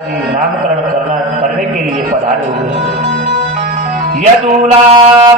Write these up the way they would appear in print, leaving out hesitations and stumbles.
नामकरण करने के लिए पधारे हुए यदूला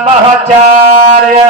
महचार्य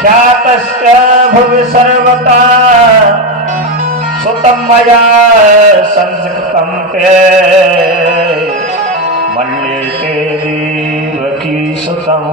ख्यातश्च भुवि सर्वता सुतं मया संस्कृतं ते मन्यते देवकी सुतं।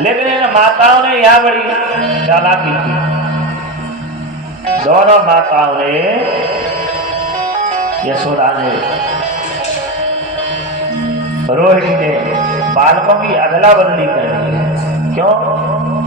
लेकिन इन माताओं ने यहाँ बड़ी चालाकी की। दोनों माताओं ने, यशोदा ने, रोहिणी ने बालकों की अदला बदली कर दी। क्यों?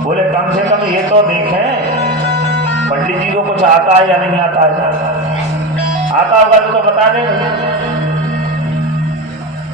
बोले कम से कम ये तो देखें पंडित जी को कुछ आता है या नहीं आता है। आता होगा तो बता देंगे।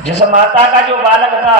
जिस माता का जो बालक था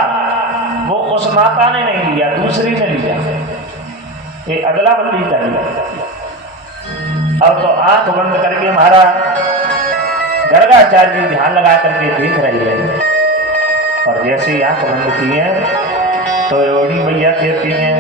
वो उस माता ने नहीं लिया, दूसरी ने लिया। ये अदला बदली कर लिया। अब तो आंख बंद करके महाराज गर्गाचार्य जी ध्यान लगा करके देख रही है। और जैसे ही आंख बंद की है तो रोहिणी मैया कहती हैं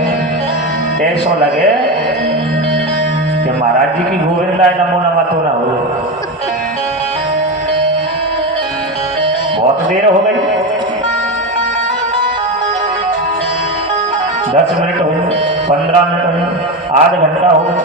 ऐसा लगे कि महाराज जी की गोविंदा नमो नमः तो ना हो। बहुत देर हो गई, 10 मिनट हो गए, 15 मिनट हो गए, आधा घंटा हो गया।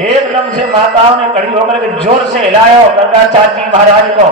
एकदम से माताओं ने खड़ी होकर के जोर से हिलाया गर्गाचार्य जी महाराज को।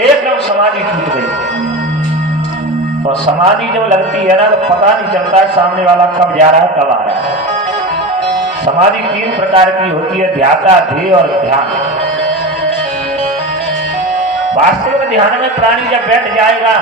एकदम समाधि टूट गई। और समाधि जब लगती है ना तो पता नहीं चलता है सामने वाला कब जा रहा है कब आ रहा है। समाधि 3 प्रकार की होती है, ध्याता, ध्येय और ध्यान। वास्तविक ध्यान में प्राणी जब बैठ जाएगा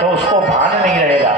तो उसको भान नहीं रहेगा,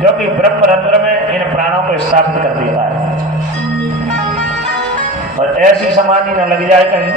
क्योंकि ब्रह्मरंध्र में इन प्राणों को स्थापित कर देता है। और ऐसी समाधि न लग जाए कहीं।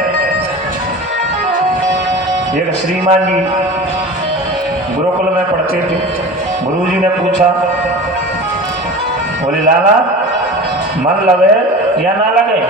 एक श्रीमान जी गुरुकुल में पढ़ते थे। गुरुजी ने पूछा, बोले लाला मन लगे या ना लगे?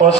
उस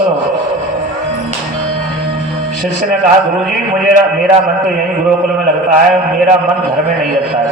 शिष्य ने कहा गुरुजी मेरा मन तो यहीं गुरुकुल में लगता है, मेरा मन घर में नहीं लगता है।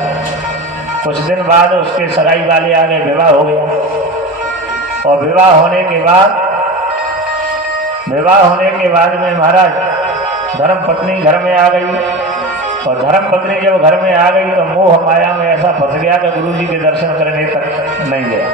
कुछ दिन बाद उसके सगाई वाले आ गए, विवाह हो गया। और विवाह होने के बाद में महाराज धर्म पत्नी घर में आ गई। और धर्म पत्नी जब घर में आ गई तो मोह माया में ऐसा फंस गया कि गुरुजी के दर्शन करने तक नहीं गया।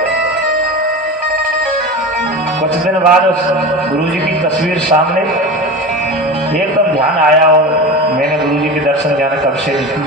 कुछ दिन बाद उस गुरुजी की तस्वीर सामने, एकदम ध्यान आया और मैंने गुरुजी के दर्शन जाने कब से नहीं की।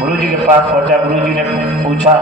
गुरुजी के पास पहुंचा। गुरुजी ने पूछा,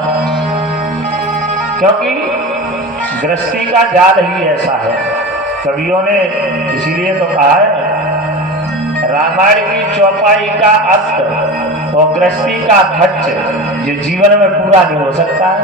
क्योंकि गृहस्थी का जाल ही ऐसा है। कवियों ने इसीलिए तो कहा है रामायण की चौपाई का अर्थ और गृहस्थी का खर्च ये जीवन में पूरा नहीं हो सकता है।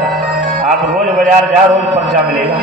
आप रोज बाजार जाओ, रोज पर्चा मिलेगा,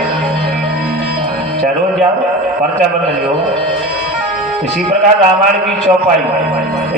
चाहे रोज जाओ पर्चा बंद नहीं होगा। इसी प्रकार रामायण की चौपाई,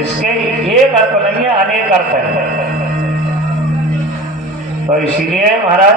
इसके एक अर्थ नहीं है, अनेक अर्थ है। तो इसीलिए महाराज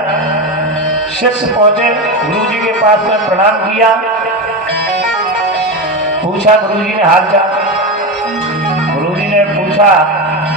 शिष्य पहुंचे गुरुजी के पास में, प्रणाम किया, पूछा गुरुजी ने हाल चाल। गुरुजी ने पूछा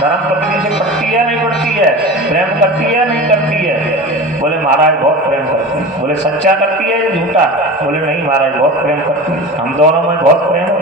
धर्मपत्नी से पटती है नहीं पटती है, प्रेम करती है नहीं करती है? बोले महाराज बहुत प्रेम करती है। बोले सच्चा करती है या झूठा? बोले नहीं महाराज बहुत प्रेम करती है, हम दोनों में बहुत प्रेम है।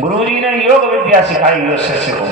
गुरुजी ने योग विद्या सिखाई उस शिष्य को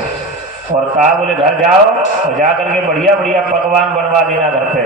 और कहा बोले घर जाओ और जा करके बढ़िया बढ़िया पकवान बनवा देना घर पे,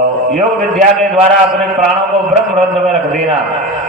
और योग विद्या के द्वारा अपने प्राणों को ब्रह्मरंध्र में रख देना,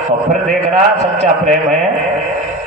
और फिर देखना सच्चा प्रेम है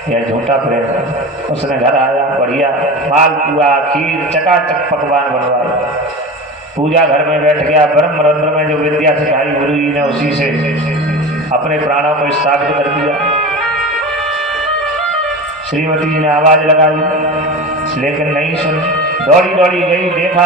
या झूठा प्रेम है। उसने घर आया, बढ़िया मालपुआ खीर चकाचक पकवान बनवाए, पूजा घर में बैठ गया। ब्रह्मरंध्र में जो विद्या सिखाई गुरुजी ने उसी से अपने प्राणों को स्थापित कर दिया। श्रीमती जी ने आवाज लगाई लेकिन नहीं सुनी। दौड़ी दौड़ी गई, देखा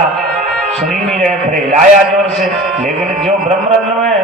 सुनी नहीं रहे, फिर हिलाया जोर से, लेकिन जो ब्रह्मरंध्र में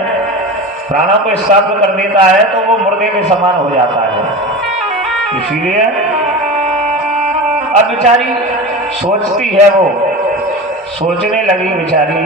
प्राणों को स्थापित कर देता है तो वो मुर्दे के समान हो जाता है। इसीलिए अब बेचारी सोचती है, वो सोचने लगी बेचारी,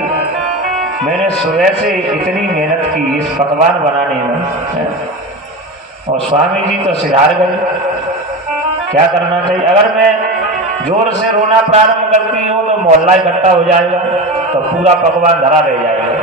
मैंने सुबह से इतनी मेहनत की इस पकवान बनाने में, और स्वामी जी तो सिधार गए। क्या करना चाहिए? अगर मैं जोर से रोना प्रारंभ करती हो तो मोहल्ला इकट्ठा हो जाएगा, तो पूरा पकवान धरा रह जाएगा।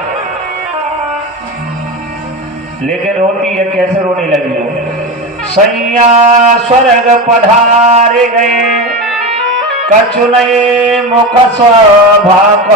लेकिन रोती है कैसे, रोने लगी हो। सैया स्वर्ग पधारे गए, कछु नये मुख स्वभाग।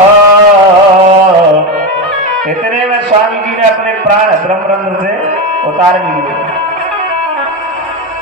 इतने में स्वामी जी ने अपने प्राण ब्रह्मरंध्र से उतार लिए।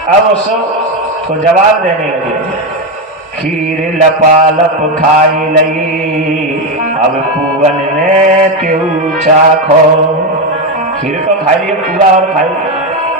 अब उसको जवाब देने लगे, खीर लपालप खाई लई, अब पूवन में त्यों चाखो। खीर तो खाई लिए, पूरा और खाई।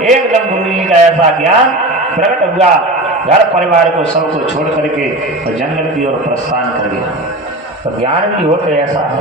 एकदम गुरु जी का ऐसा ज्ञान प्रकट हुआ, घर परिवार को सबको छोड़ करके तो जंगल की ओर प्रस्थान कर गया। तो ज्ञान भी हो तो ऐसा है।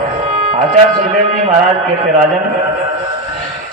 आचार्य सुखदेव जी महाराज कहते, राजन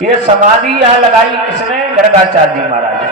ये समाधि यहाँ लगाई किसने? गर्गाचार्य जी महाराज ने।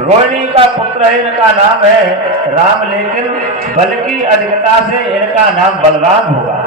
रोहिणी का पुत्र है, इनका नाम है राम, लेकिन बल की अधिकता से इनका नाम बलराम होगा।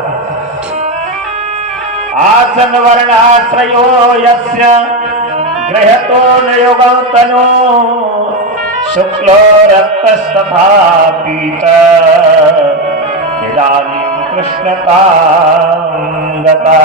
आसन वर्णाश्रयो यस्य गृहतो नयोगं तनो, शुक्लो रक्तस्तथा पीत, इदानीं कृष्णतां गता।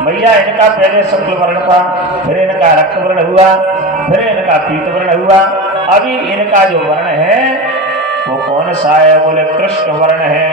मैया इनका पहले शुक्ल वर्ण था, फिर इनका रक्त वर्ण हुआ, फिर इनका पीत वर्ण हुआ। अभी इनका जो वर्ण है वो कौन सा है? बोले कृष्ण वर्ण है,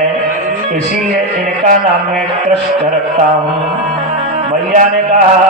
इसीलिए इनका नाम मैं कृष्ण रखता हूँ। मैया ने कहा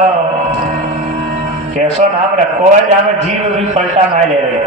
कैसा नाम रखो है जहाँ में जीव भी पलटा ना ले रहे,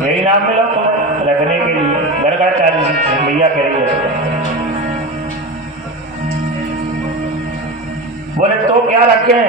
यही नाम मिलो तो रखने के लिए। गर्गाचार्य जी मैया कह रही है। बोले तो क्या रखें?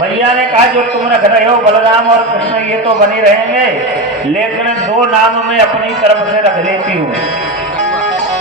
मैया ने कहा जो तुम रख रहे हो बलराम और कृष्ण ये तो बने रहेंगे, लेकिन दो नाम मैं अपनी तरफ से रख लेती हूँ।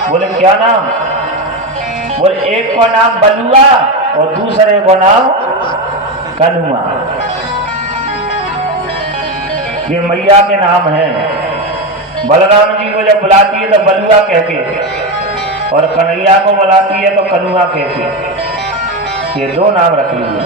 बोले क्या नाम? बोले एक को नाम बलुआ और दूसरे को नाम कनुआ। ये मैया के नाम है। बलराम जी को जब बुलाती है तो बलुआ कहते, और कन्हैया को बुलाती है तो कनुआ कहते। ये दो नाम रख लीजिए।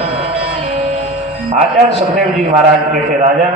आचार्य सुखदेव जी महाराज कहते, राजन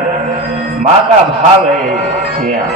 माँ का भाव है यहाँ,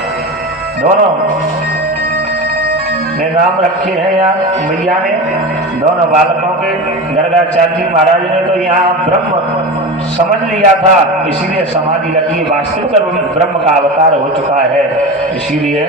दोनों ने नाम रखे हैं यहाँ मैया ने, दोनों बालकों के। गर्गाचार्य जी महाराज ने तो यहाँ ब्रह्म समझ लिया था, इसीलिए समाधि रखी। वास्तविक ब्रह्म का अवतार हो चुका है, इसीलिए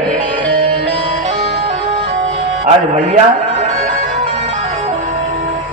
आज मैया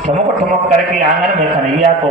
ठुमक ठुमक करके आंगन में कन्हैया को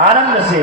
आनंद से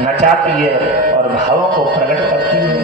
नचाती है और भावों को प्रकट करती है।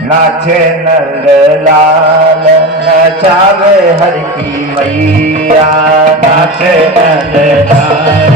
नाचे नंद लाल नचावे हर की मैया, नाचे नंद लाल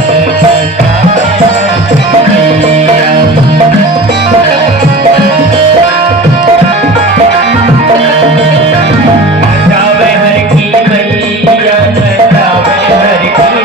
नचावे हर की मैया, नचावे हर की मैया,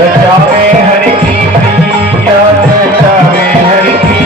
नचावे हर की मैया, नचावे हर की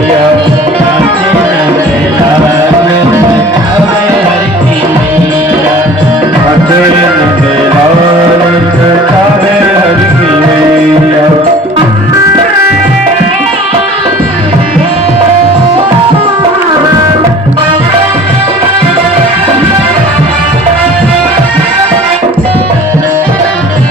मैया।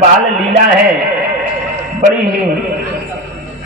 बाल लीला है बड़ी ही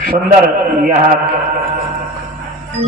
सुंदर। यहाँ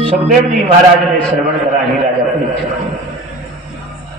सुखदेव जी महाराज ने श्रवण करा ही राजा परीक्षित।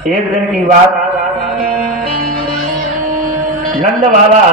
एक दिन की बात, नंद बाबा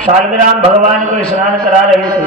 शालग्राम भगवान को स्नान करा रहे थे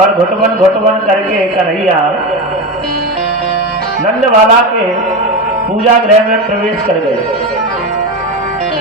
और घुटवन घुटवन करके कन्हैया नंद बाबा के पूजा गृह में प्रवेश कर गए।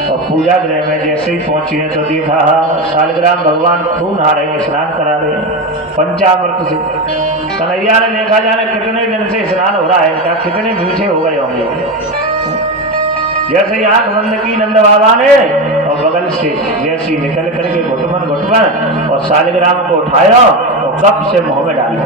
और पूजा गृह में जैसे ही पहुंचे हैं तो देखा शालग्राम भगवान खूब नहा रहे हैं, स्नान करा रहे हैं पंचामृत से। कन्हैया ने देखा जाने कितने दिन से स्नान हो रहा है इनका, कितने मीठे हो गए होंगे। जैसे ही आंख बंद की नंद बाबा ने और बगल से जैसी निकल करके घुटमन घुटमन और शालग्राम को उठाया और कप से मुंह में डाला।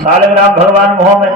शालग्राम भगवान मुंह में,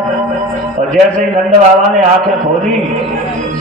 और जैसे ही नंद बाबा ने आंखें खोली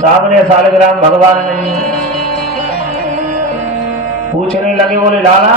सामने शालग्राम भगवान नहीं। पूछने लगे, बोले लाला।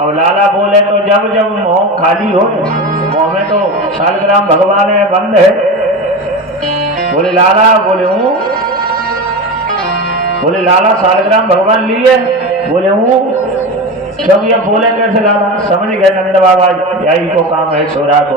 अब लाला बोले तो जब जब मुंह खाली हो, मुंह में तो शालग्राम भगवान है, बंद है। बोले लाला, बोले हूँ। बोले लाला शालग्राम भगवान लिए? बोले हूँ। क्योंकि अब बोले कैसे लाला? समझ गए नंद बाबा यही को काम है छोरा को।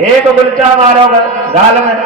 एक गुलचा मारो गाल में,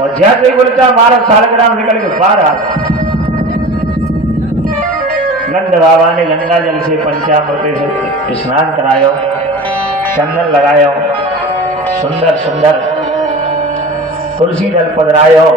और जैसे ही गुलचा मारो शालग्राम निकल के बाहर आ। नंद बाबा ने गंगा जल से पंचामृत से स्नान करायो, चंदन लगायो, सुंदर सुंदर तुलसी दल पधरायो।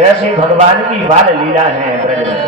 ऐसे भगवान की बाल लीला है ब्रज में।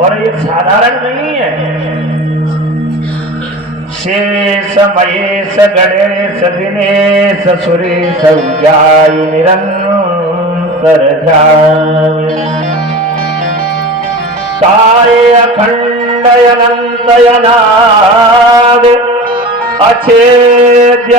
और ये साधारण नहीं है। शेष महेश गणेश दिनेश सुरेश उजायु निरंतर ध्यान। ताये अखंड अनंत अनाद अछेद्य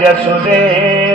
जसुदेव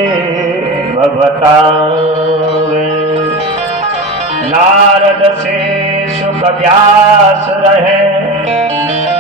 भवतावे। नारद से सुख व्यास रहे,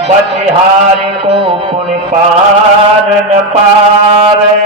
पतिहारी को पुण्य पार न पावे।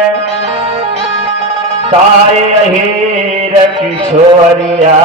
ताये हीर की छोरिया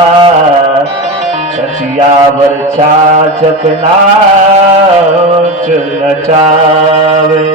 सचियावर चाचक नाच नचावे।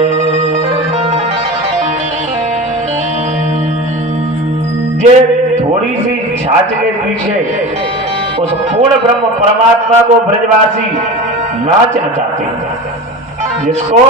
ये थोड़ी सी छाछ के पीछे उस पूर्ण ब्रह्म परमात्मा को ब्रजवासी नाच नचाते हैं, जिसको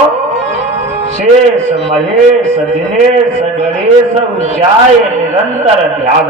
शेष महेश दिनेश गणेश उजाय निरंतर ध्यान।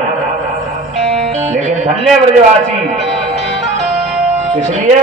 लेकिन धन्य ब्रजवासी, इसलिए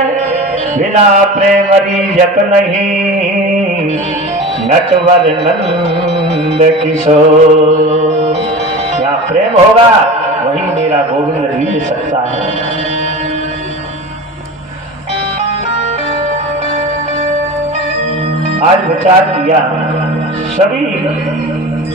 बिना प्रेम रीजत नहीं नटवर नंद किशोर। जहाँ प्रेम होगा वही मेरा गोविंद रीझ सकता है। आज विचार किया, सभी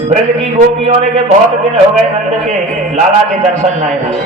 ब्रज की गोपियों ने के बहुत दिन हो गए नंद के लाला के दर्शन नहीं हुए।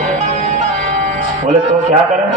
बोले तो क्या करें?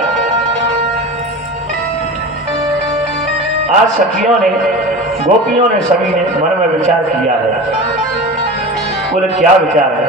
आज सखियों ने, गोपियों ने, सभी ने मन में विचार किया है। बोले क्या विचार है?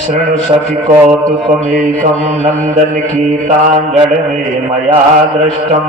शृणु सखी कौतुकमेकं नंदन कीर्तांगण में मया दृष्टम।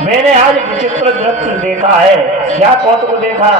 मैंने आज विचित्र दृश्य देखा है। क्या कौतुक देखा?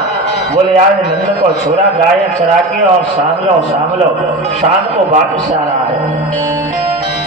बोले आज नंद को छोरा गाय चरा के और शाम को वापस आ रहा है।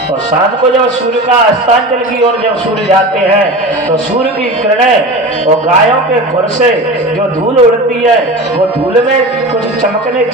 और शाम को जब सूर्य का अस्तांचल की ओर जब सूर्य जाते हैं तो सूर्य की किरणें और गायों के खुर से जो धूल उड़ती है, वो धूल में कुछ चमकने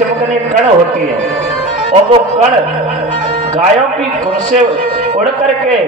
कण होती है, और वो कण गायों की खुर से उड़ करके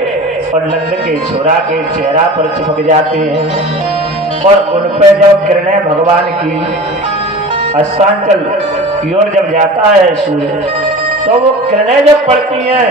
और नंद के छोरा के चेहरा पर चिपक जाते हैं। और उन पे जब किरणें भगवान की अस्तांचल की ओर जब जाता है सूर्य, तो वो किरणें जब पड़ती हैं,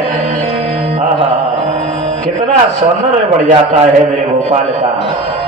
कितना सौंदर्य बढ़ जाता है मेरे गोपाल का।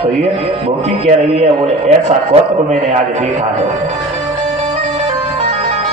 तो ये गोपी कह रही है, बोले ऐसा कौतुक मैंने आज देखा है।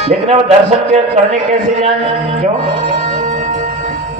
लेकिन अब दर्शन करने कैसे जाएं? क्यों?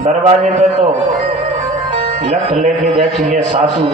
दरवाजे पे तो लठ लेके बैठी है सासू,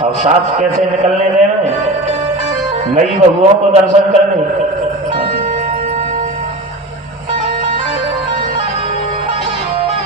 अब सास कैसे निकलने दें? नई बहुओं को दर्शन करने।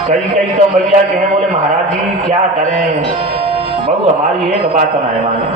कई कई तो भैया कहें बोले महाराज जी क्या करें, बहू हमारी एक बात ना माने।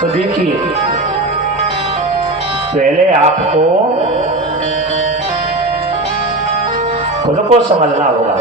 तो देखिए पहले आपको खुद को समझना होगा।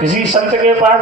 किसी संत के पास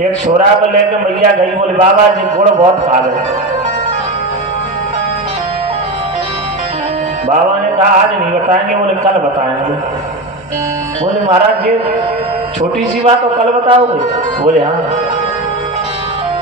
एक छोरा को लेकर मैया गई, बोले बाबा जी गुड़ बहुत खा गए। बाबा ने कहा आज नहीं बताएंगे, बोले कल बताएंगे। बोले महाराज जी छोटी सी बात तो कल बताओगे, बोले हाँ।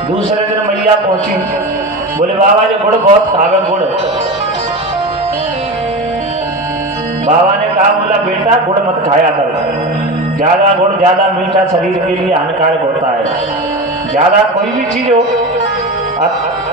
दूसरे दिन मैया पहुंची, बोले बाबा जी गुड़ बहुत खा गए गुड़। बाबा ने कहा बोला बेटा गुड़ मत खाया कर, ज्यादा गुड़ ज्यादा मीठा शरीर के लिए हानिकारक होता है। ज्यादा कोई भी चीज हो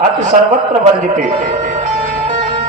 अति सर्वत्र वर्जित,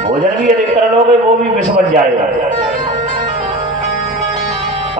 भोजन भी यदि कर लोगे वो भी विष बन जाएगा।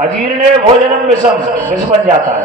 अजीर्ण भोजनम विषम, विष बन जाता है।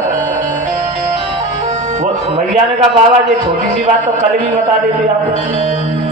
वो मैया ने कहा बाबा जी छोटी सी बात तो कल भी बता देते आप,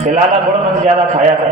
फिलहाल गुड़ मत ज्यादा खाया कर।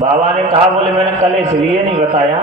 बाबा ने कहा बोले मैंने कल इसलिए नहीं बताया,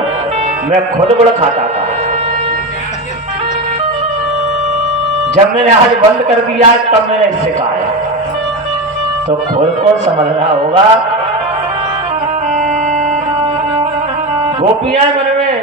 मैं खुद गुड़ खाता था, जब मैंने आज बंद कर दिया तब मैंने इससे कहा है। तो खुद को समझना होगा। गोपियां मन में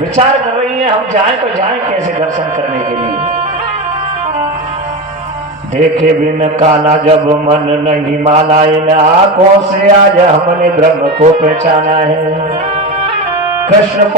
विचार कर रही हैं हम जाएं तो जाएं कैसे दर्शन करने के लिए। देखे बिन काना जब मन नहीं माना, इन आंखों से आज हमने ब्रह्म को पहचाना है। कृष्ण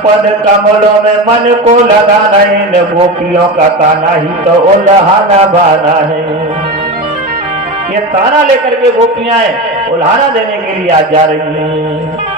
पद कमलों में मन को लगाना, इन गोपियों का ताना ही तो उल्हाना बाना है। ये ताना लेकर के गोपियां उल्हाना देने के लिए आज जा रही हैं।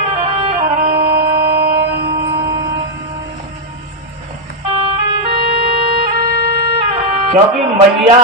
क्योंकि मैया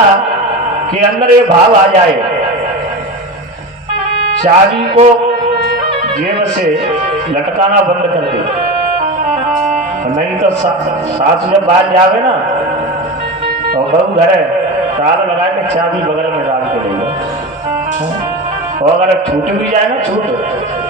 के अंदर ये भाव आ जाए, चाबी को जेब से लटकाना बंद कर दे, नहीं तो सास जब बाहर जावे ना तो बहू घर है ताला लगा के चाबी बगल में डाल के ले लो। और अगर छूट भी जाए ना छूट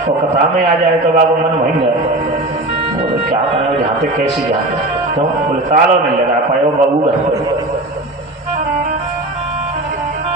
तो कथा में आ जाए तो बाबू मन वहीं जाए, बोले क्या करें जहाँ पे कैसे जाए, क्यों बोले ताला नहीं लगा पाए वो बहू घर पर।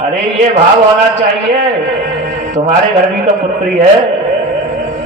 अरे ये भाव होना चाहिए, तुम्हारे घर की तो पुत्री है,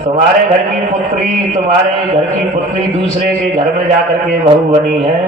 तुम्हारे घर की पुत्री, तुम्हारे घर की पुत्री दूसरे के घर में जाकर के बहू बनी है,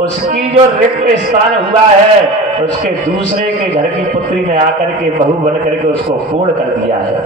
उसकी जो रिक्त स्थान हुआ है उसके दूसरे के घर की पुत्री ने आकर के बहू बन करके उसको पूर्ण कर दिया है।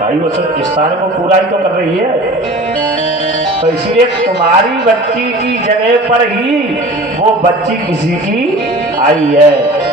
भाई उस स्थान को पूरा ही तो कर रही है। तो इसलिए तुम्हारी बच्ची की जगह पर ही वो बच्ची किसी की आई है,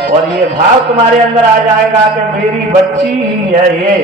और ये भाव तुम्हारे अंदर आ जाएगा कि मेरी बच्ची ही है ये,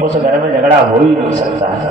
उस घर में झगड़ा हो ही नहीं सकता है।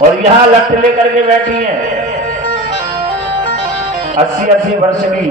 और यहाँ लठ लेकर के बैठी हैं 80-80 वर्ष की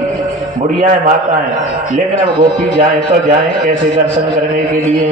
बुढ़ियाएं माताएं, लेकिन अब गोपी जाए तो जाए कैसे दर्शन करने के लिए,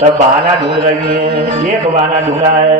तब बहाना ढूंढ रही हैं। एक बहाना ढूंढा है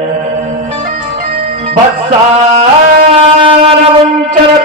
बस्सार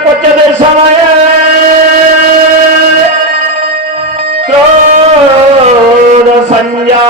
कुछ समय क्रोध संज्ञा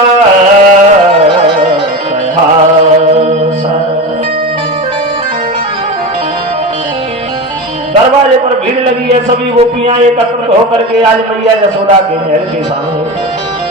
दरवाजे पर भीड़ लगी है, सभी गोपियां एकत्रित होकर के आज मैया यशोदा के महल के सामने।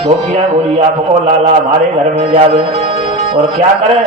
गोपियां बोली आपको लाला हमारे घर में जावे, और क्या करें,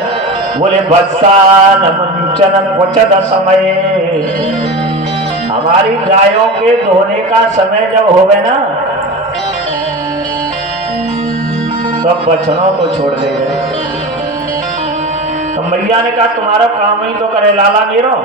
बोले बस्सान मुंचन क्वचद समय, हमारी गायों के धोने का समय जब होवे ना तो बछड़ों को छोड़ देंगे। तो मैया ने कहा तुम्हारा काम ही तो करे लाला मेरो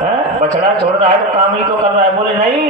है, बछड़ा छोड़ रहा है तो काम ही तो कर रहा है। बोले नहीं,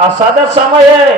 असद समय है।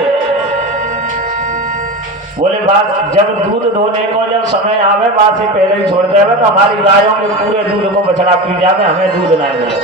बोले बात जब दूध धोने को जब समय आवे बात से पहले ही छोड़ देवे तो हमारी गायों के पूरे दूध को बछड़ा पी जावे, हमें दूध ना मिले।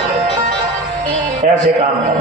ऐसे काम कर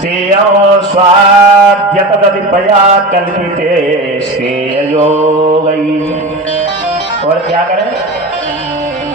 स्तेयो स्वाद्यतदिपया कल्पिते स्तेयो गई। और क्या करें?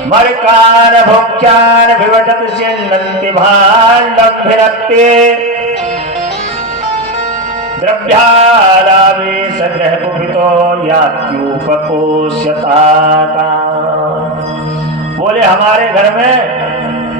मरकार भोक्यान विवजत चिन्नन्ति भाण्डभिरत्ते द्रव्यालावेश ग्रह कुपितो यात्युपकोष्यता। बोले हमारे घर में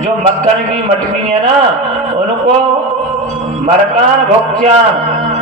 जो मक्खन की मटकी है ना, उनको मरकान भोक्यान,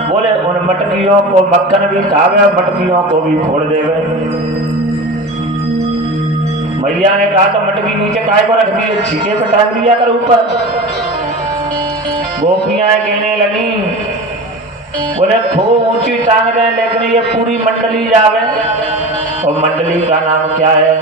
बोले उन मटकियों को मक्खन भी खावे और मटकियों को भी फोड़ देवे। मैया ने कहा तो मटकी नीचे काय को रख दिए, छीके पे टांग दिया कर ऊपर। गोपियां कहने लगी, बोले खूब ऊंची टांग दें लेकिन ये पूरी मंडली जावे। और मंडली का नाम क्या है?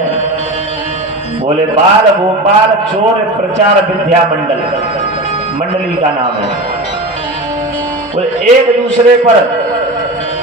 बोले बाल गोपाल चोर प्रचार विद्या मंडल, मंडली का नाम है। बोले एक दूसरे पर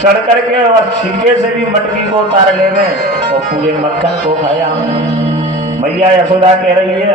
चढ़ करके और छीके से भी मटकी को उतार लेवे और पूरे मक्खन को खाया। मैया यशोदा कह रही है,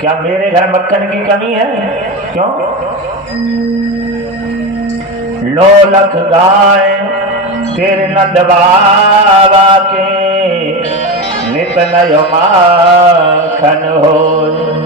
क्या मेरे घर मक्खन की कमी है? क्यों? 9 लाख गाय तेरे नंद बाबा के नित नयो माखन हो।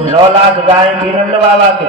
9 लाख गाय की नंद बाबा के,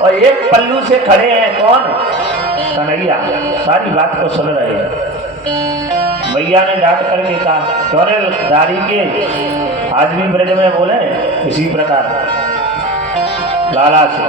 और एक पल्लू से खड़े हैं कौन? कन्हैया। सारी बात को सुन रहे हैं। मैया ने डांट करके कहा, क्यों दारी के आज भी ब्रज में बोले इसी प्रकार लाला से।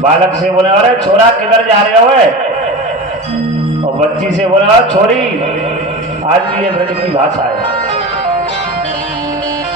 बालक से बोले, अरे छोरा किधर जा रहे हो? और बच्ची से बोले, अरे छोरी, आज भी ये ब्रज की भाषा है।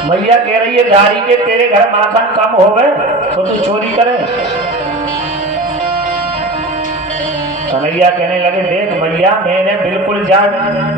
मैया कह रही है, धारी के तेरे घर माखन कम हो गए तो तू चोरी करे। कन्हैया कहने लगे, देख मैया, मैंने बिल्कुल जान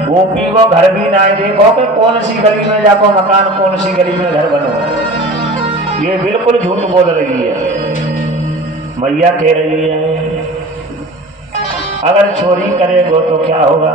गोपी को घर भी ना देखो कि कौन सी गली में जाको मकान, कौन सी गली में घर बनो। ये बिल्कुल झूठ बोल रही है। मैया कह रही है, अगर चोरी करेगो तो क्या होगा?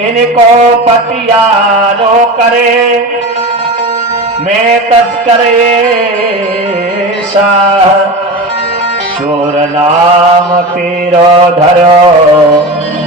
इनको पतियारो करे मैं तस्करे सा, चोर नाम तेरो धरो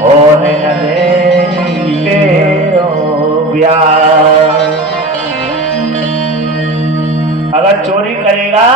होने न तेरो ब्याह। अगर चोरी करेगा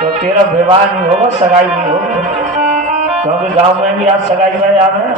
तो तेरा विवाह नहीं होगा, सगाई नहीं होगी। क्योंकि गांव में भी आज सगाई में याद है,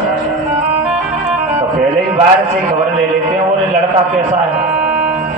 तो पहले ही बाहर से खबर ले लेते हैं वो लड़का कैसा है।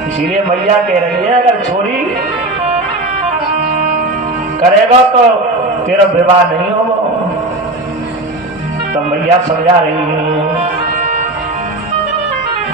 इसीलिए मैया कह रही है, अगर चोरी करेगा तो तेरा विवाह नहीं होगा। तो मैया समझा रही है,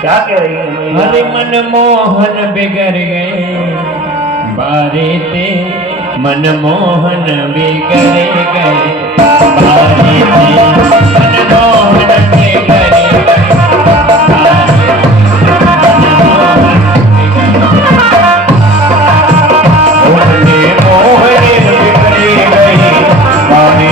क्या कह रही है मैया? हरे मनमोहन बिगड़ गए बारे ते, मनमोहन बिगड़ गए बारे ते, मनमोहन बिगड़ गए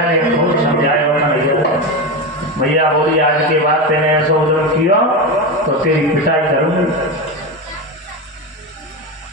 मैया ने खूब समझाया कन्हैया। मैया बोली आज के बाद तेने ऐसा उद्रम किया तो तेरी पिटाई करूंगी।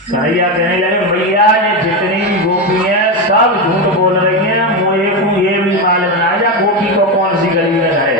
कन्हैया कहने लगे मैया ये जितनी भी गोपी हैं सब झूठ बोल रही हैं, मुझे को ये भी मालूम ना या गोपी को कौन सी गली में है,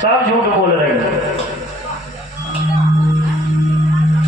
सब झूठ बोल रही हैं।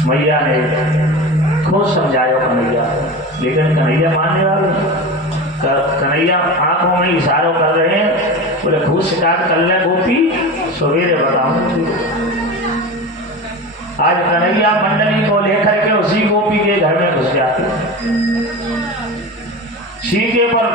मैया ने खूब समझाया कन्हैया, लेकिन कन्हैया मानने वाले। कन्हैया आंखों में इशारों कर रहे हैं, बोले खूब शिकायत कर ले गोपी, सवेरे बताऊं। आज कन्हैया मंडली को लेकर के उसी गोपी के घर में घुस जाते, सीके पर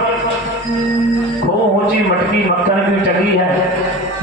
खूब ऊंची मटकी मक्खन की टकी है,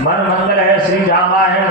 मन मंगल है, श्री जामा है,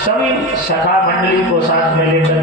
सभी सखा मंडली को साथ में लेकर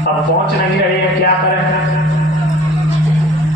अब पहुंच नहीं रहे हैं, क्या करें।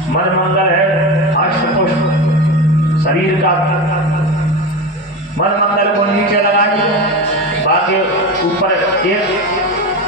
मन मंगल है, अष्टपुष्प शरीर का, मन मंगल को नीचे लगाइए, बाकी ऊपर एक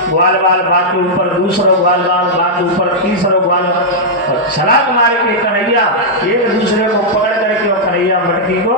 ग्वाल बाल, बाकी ऊपर दूसरा ग्वाल बाल, बाकी ऊपर तीसरा ग्वाल, और छलांग मार के कन्हैया एक दूसरे को पकड़ करके और कन्हैया मटकी को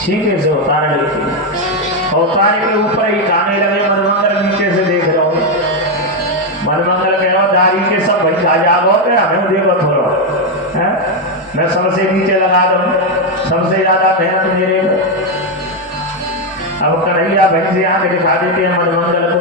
छीके से उतार लेते, और उतार के ऊपर ही खाने लगे। मनमंगल नीचे से देख रहा हूँ, मनमंगल कह रहा हूँ दारी के सब भाई आजाद हो गए, हमें देखो थोड़ा है, मैं सबसे नीचे लगा दूं, सबसे ज्यादा मेहनत मेरे। अब कन्हैया भाई से यहाँ दिखा देते हैं मनमंगल को,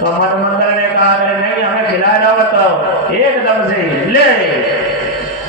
तो मनमंगल ने कहा नहीं हमें खिला जाओ, तो एकदम से ले,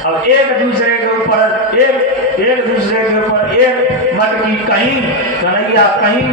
अब एक दूसरे के ऊपर एक दूसरे के ऊपर एक मटकी, कहीं कन्हैया कहीं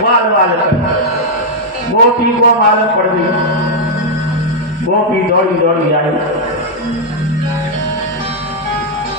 वाल वाल कर। गोपी को मालूम पड़ गई, गोपी दौड़ी दौड़ी आई।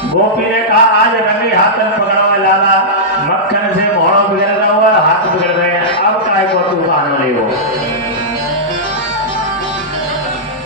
गोपी ने कहा आज रंगे हाथ पकड़ा लाला, मक्खन से मोड़ो बिगड़ रहा हुआ, हाथ बिगड़ रहे हैं, अब काय को तू मान ले।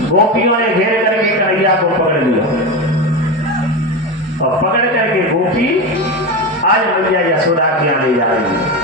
गोपियों ने घेर करके कन्हैया को पकड़ लिया, और पकड़ करके गोपी आज मैया यशोदा के यहाँ ले जा रही है।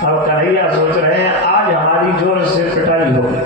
अब कन्हैया सोच रहे हैं आज हमारी जोर से पिटाई होगी,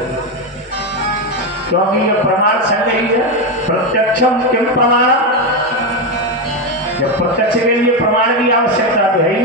क्योंकि ये प्रमाण संग ही है, प्रत्यक्षम किम प्रमाण, जब प्रत्यक्ष के लिए प्रमाण की आवश्यकता तो है ही।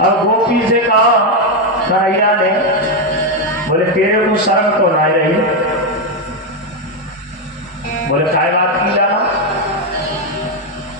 अब गोपी से कहा कन्हैया ने, बोले तेरे को शर्म तो ना रही, बोले काय बात की जाना,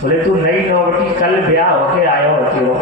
बोले तू नई नौकरी कल ब्याह होके आयो होती हो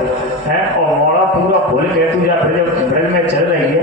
है, और मोड़ा पूरा खोल के तू या फिर ब्रज में चल रही है,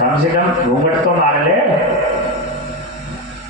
कम से कम घूंघट तो मार ले।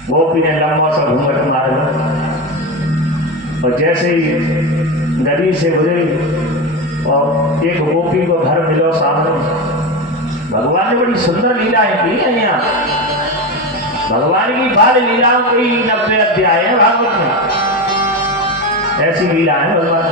गोपी ने लंबा सा घूंघट मार लो, और जैसे ही नदी से गुजरी और एक गोपी को घर मिलो सामने। भगवान ने बड़ी सुंदर लीलाएं की है यहाँ, भगवान की बाल लीलाओं के 90 अध्याय है भागवत में, ऐसी लीला है भगवान।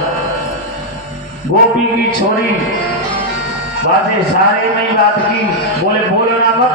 गोपी की छोरी बातें सारे में ही बात की, बोले बोलो ना मत,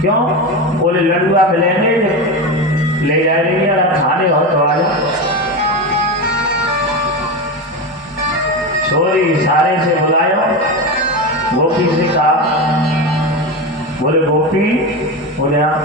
क्यों, बोले लडुआ मिलेंगे ले जा रही है, खाने हो तो आया। छोरी इशारे से बुलाया, गोपी से कहा, बोले गोपी, बोले हाँ,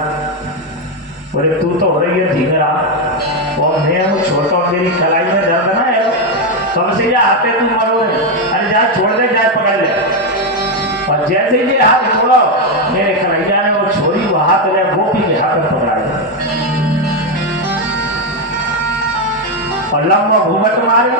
बोले तू तो हो रही है धींगरा, और मैं हूँ छोटा, मेरी कलाई में दर्द ना है, कम से जा आते तू मरो, अरे जा छोड़ दे, जा पकड़ ले। और जैसे ही हाथ छोड़ो, मेरे कन्हैया ने वो छोरी वो हाथ ले गोपी के हाथ में पकड़ाया, और लंबा घूमट मारे,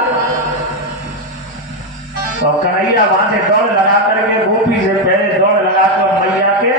और कन्हैया वहां से दौड़ लगा करके गोपी से पहले दौड़ लगा कर मैया के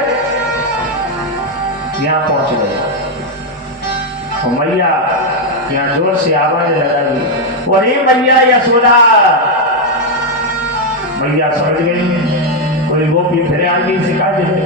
यहाँ पहुंच गए। और मैया यहाँ जोर से आवाज लगाई, वही मैया यशोदा। मैया समझ गई, कोई गोपी फिर आगे सिखा देते,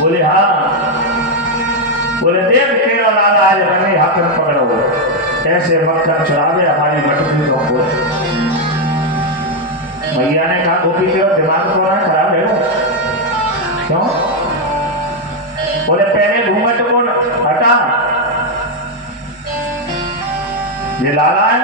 बोले हाँ, बोले देख तेरा लाला आज रंगे हाथ में पकड़ो, ऐसे मक्खन चुरावे हमारी मटकी को खोल। मैया ने कहा गोपी तेरा दिमाग तो ना खराब है, क्यों, बोले पहले घूंघट को हटा, ये लाला है,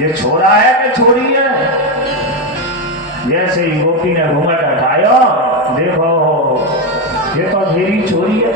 ये छोरा है कि छोरी है। जैसे ही गोपी ने घूंघट हटाया, देखो ये तो अंधेरी चोरी है।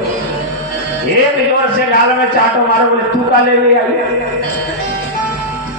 एक जोर से गाल में चाटो मारो, बोले तू का ले आई,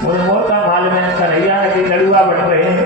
बोले मोर का माल में कन्हैया की लड़ुआ बन रहे हैं,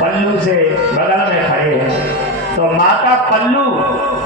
पल्लू से बगल में खड़े हैं। तो माता पल्लू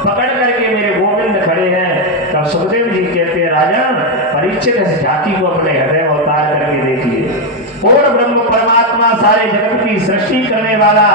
पकड़ करके मेरे गोविंद खड़े हैं। तब सुखदेव जी कहते हैं राजन, परीक्षित इस झांकी को अपने हृदय में उतार करके देखिए। पूर्ण ब्रह्म परमात्मा सारे जगत की सृष्टि करने वाला,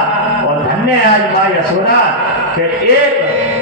और धन्य है आज माँ यशोदा कि एक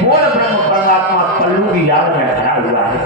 पूर्ण ब्रह्म परमात्मा पल्लू की याद में खड़ा हुआ है।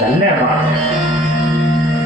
धन्य माँ।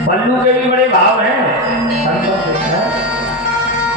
पल्लू के भी बड़े भाव हैं संतों के।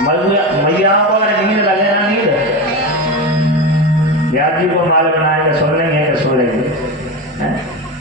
मैया को अगर नींद लगे ना, नींद व्यास जी को माल बनाए कि सो लेंगे कि सो लेंगे।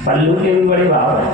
पल्लू के भी बड़े भाव है।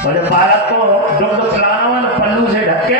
और जब बालक को दुग्ध पिलाना हो तो पल्लू से ढक के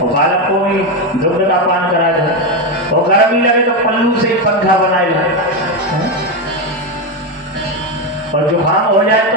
और बालक को भी दुग्ध का पान करा दो, और गर्मी लगे तो पल्लू से ही पंखा बनाए लो, और जुकाम हो जाए तो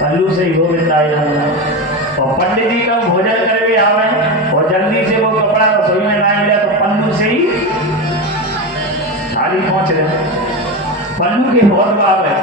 पल्लू से ही गोविंद आए। और पंडित जी का भोजन करके आवे और जल्दी से वो कपड़ा रसोई में ना मिला तो पल्लू से ही थाली पहुंच रहे। पल्लू के बहुत भाव है।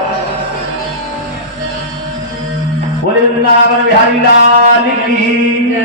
बोले वृंदावन बिहारी लाल की।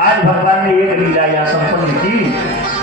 आज भगवान ने एक लीला यहाँ संपन्न की,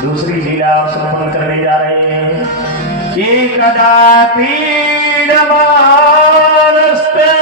दूसरी लीला संपन्न करने जा रहे हैं। एकदा पीडमानस्ते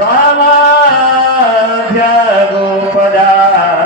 रामाध्य गोपदारता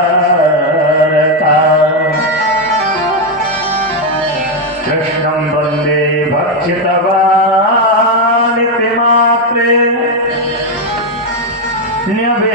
कृष्णं वन्दे भक्षितवानितिमात्रे न्यवेदयन्।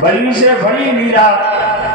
बड़ी से बड़ी लीला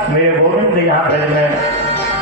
मेरे गोविंद यहाँ ब्रज में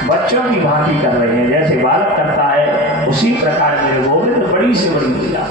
बच्चों की भांति कर रहे हैं। जैसे बालक करता है उसी प्रकार मेरे गोविंद बड़ी से बड़ी लीला।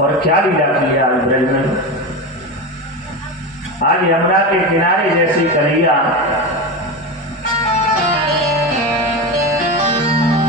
और क्या लीला की है आज ब्रज में। आज यमुना के किनारे जैसी कन्हैया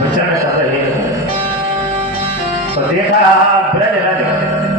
विचरण कर रहे हैं, तो देखा ब्रज रज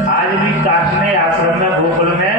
आज भी काटने आश्रम में गोकुल में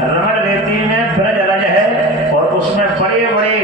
रमण रेती में ब्रज रज है, और उसमें बड़े बड़े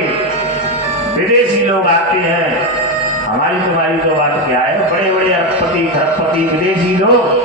विदेशी लोग आते हैं। हमारी तुम्हारी तो बात क्या है, बड़े बड़े अरबपति खरबपति विदेशी लोग,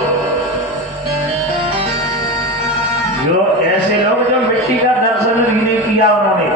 जो ऐसे लोग जो मिट्टी का दर्शन भी नहीं किया उन्होंने,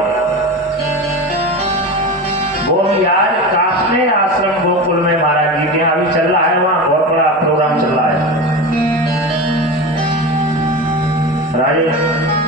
वो भी आज काफने आश्रम गोकुल में महाराज जी के अभी चल रहा है, वहां बहुत बड़ा प्रोग्राम चल रहा है।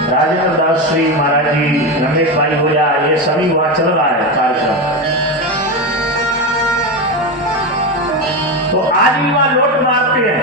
राजेंद्र दास श्री महाराज जी, रमेश भाई हो जा, ये सभी वहां चल रहा है कार्यक्रम। तो आज भी वहां लोट मारते हैं,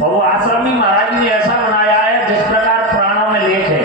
और वो आश्रम भी महाराज जी ने ऐसा बनाया है जिस प्रकार पुराणों में लेख है,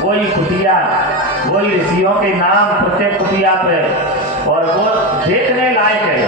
वही कुटिया, वही ऋषियों के नाम प्रत्येक कुटिया पे, और वो देखने लायक है।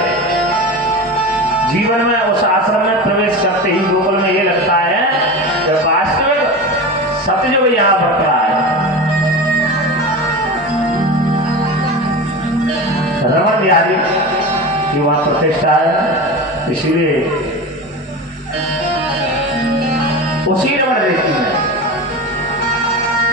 जीवन में उस आश्रम में प्रवेश करते ही गोकुल में ये लगता है कि वास्तविक सतयुग यहाँ बरत रहा है। रमण बिहारी की वहां प्रतिष्ठा है, इसलिए उसी रमण रेती में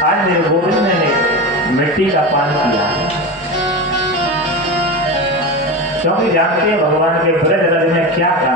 आज मेरे गोविंद ने मिट्टी का पान किया, क्योंकि जानते हैं भगवान के ब्रज रज में क्या है,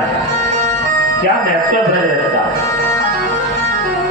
क्या महत्व ब्रज रज का।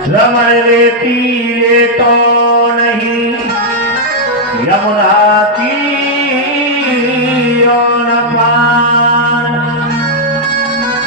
रमण रेती ले तो नहीं यमुना की न पान,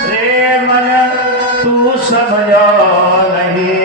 रे मन तू समझो नहीं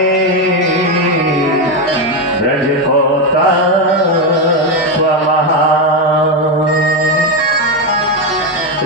ब्रज को तत्व महान।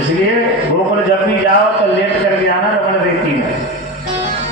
इसलिए गोकुल जब भी जाओ तो लेट करके आना रमण रेती में,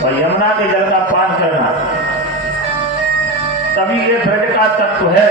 और यमुना के जल का पान करना, तभी ये ब्रज का तत्व है।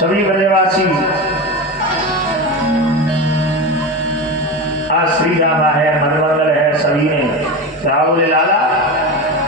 सभी ब्रजवासी आज श्री रामा है, मनमंगल है, सभी ने कहा बोले लाला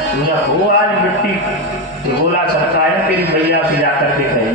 तुझे हो आज मिट्टी, बोला सकता है तेरी मैया से जाकर के कहें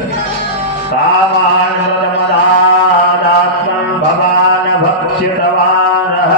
कामान्मदमदादात्मं भवान् भक्षितवानः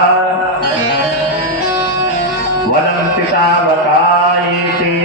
वदन्ति तावकायेति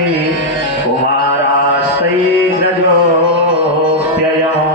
कुमारास्तैर्व्रजोऽप्ययम्।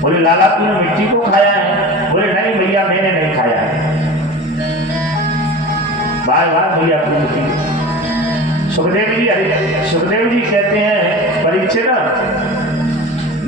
बोले लाला तूने मिट्टी को खाया है? बोले नहीं भैया मैंने नहीं खाया है। बार बार भैया पूछती। सुखदेव जी कहते हैं परीक्षित,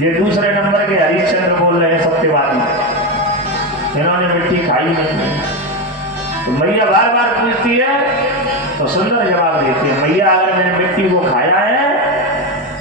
ये दूसरे नंबर के हरिश्चंद्र बोल रहे हैं सत्यवादी, इन्होंने मिट्टी खाई नहीं। तो मैया बार बार पूछती है तो सुंदर जवाब देती है, मैया अगर मैंने मिट्टी को खाया है,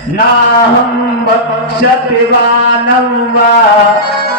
ना हम भक्षते वानं वा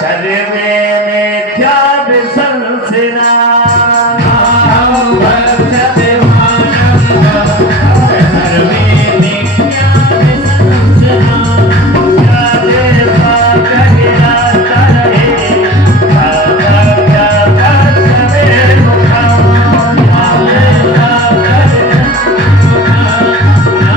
सर्वे मिथ्या विसंसिना।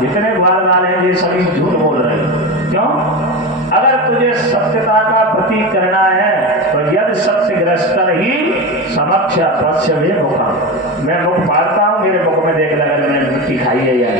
जितने ग्वाल वाले हैं ये सभी झूठ बोल रहे हैं। क्यों? अगर तुझे सत्यता का प्रतीक करना है तो यदि सत्य ग्रस्त ही समक्ष पश्य में मुखा, मैं मुख पाड़ता हूँ, मेरे मुख में देख लगा मैंने मिट्टी खाई है यार।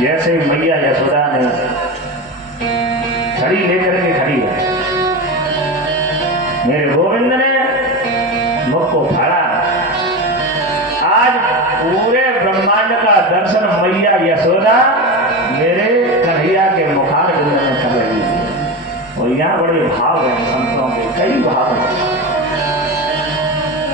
जैसे मैया यशोदा ने छड़ी लेकर के खड़ी है, मेरे गोविंद ने मुख को फाड़ा। आज पूरे ब्रह्मांड का दर्शन मैया यशोदा मेरे कन्हैया के मुखार बिंद में कर रही है। और यहाँ बड़े भाव हैं संतों के, कई भाव हैं।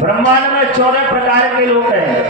ब्रह्मांड में 14 प्रकार के लोग हैं,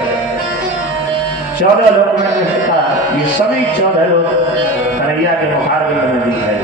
14 लोग में निकलता, ये सभी 14 लोग कन्हैया के मुखार बिंद में दिख रहे हैं।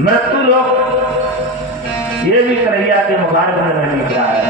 मृत्यु लोग ये भी कन्हैया के मुखार बिंद में दिख रहा है।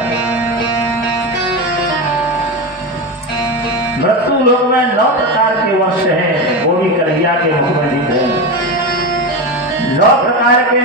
मृत्यु लोक में 9 प्रकार के वर्ष हैं, वो भी कन्हैया के मुख में दिख रहे हैं। 9 प्रकार के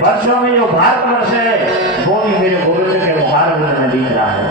वर्षों में जो भारतवर्ष है वो भी मेरे गोविंद के मुखार बिंद में दिख रहा है।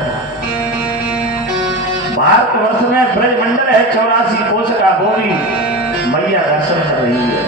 भारतवर्ष में ब्रजमंडल है 84 कोश का, वो भी मैया दर्शन कर रही है।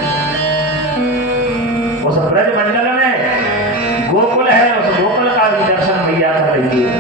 उस ब्रजमंडल में गोकुल है, उस गोकुल का भी दर्शन मैया कर रही है।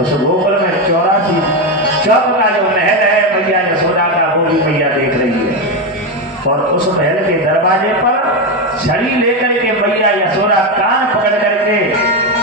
उस गोकुल में 84 चौक का जो महल है मैया यशोदा का, वो भी मैया देख रही है। और उस महल के दरवाजे पर छड़ी लेकर के मैया यशोदा कान पकड़ करके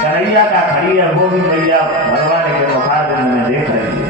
कन्हैया का खड़ी है, वो भी मैया भगवान के मुखार बिंद में देख रही है।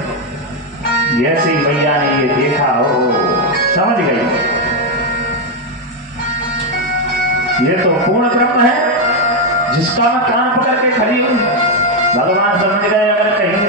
जैसे ही मैया ने ये देखा हो समझ गई ये तो पूर्ण ब्रह्म है जिसका मैं कान पकड़ के खड़ी हूं। भगवान समझ गए, अगर कहीं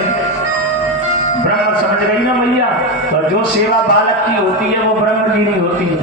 ब्रह्म समझ गई ना मैया, तो जो सेवा बालक की होती है वो ब्रह्म की नहीं होती है।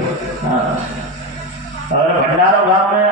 हाँ। और भंडारा गांव में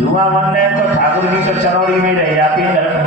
धुआं बन रहे तो ठाकुर जी तो चरौड़ी में रह जाती है, घर में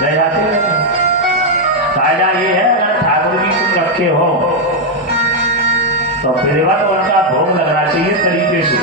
रह जाती है। फायदा ये है अगर ठाकुर जी तुम रखे हो तो फिर तो उनका भोग लगना चाहिए तरीके से।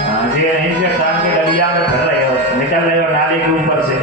हाँ, ये नहीं कि कान के डलिया में फिर रहे हो, निकल रहे हो नाले के ऊपर से,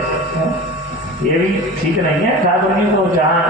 ये भी ठीक नहीं है। ठाकुर जी को जहाँ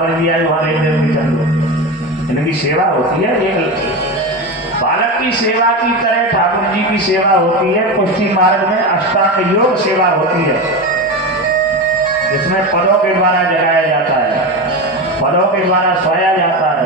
मर्जी आई वहाँ लेने में चल दो, इनकी सेवा होती है। एक बालक की सेवा की तरह ठाकुर जी की सेवा होती है। पुष्टि मार्ग में अष्टांग योग सेवा होती है, जिसमें पदों के द्वारा जगाया जाता है, पदों के द्वारा सोया जाता है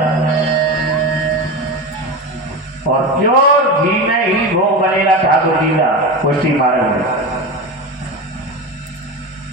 और प्योर घी में ही भोग बनेगा ठाकुर जी का पुष्टि मार्ग में।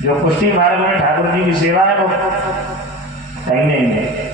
जो पुष्टि मार्ग में ठाकुर जी की सेवा है वो कहीं नहीं है।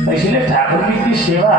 तो इसलिए ठाकुर जी की सेवा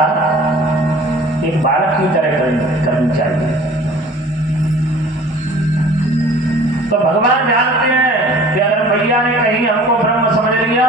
एक बालक की तरह करनी चाहिए। तो भगवान जानते हैं कि अगर मैया ने कहीं हमको ब्रह्म समझ लिया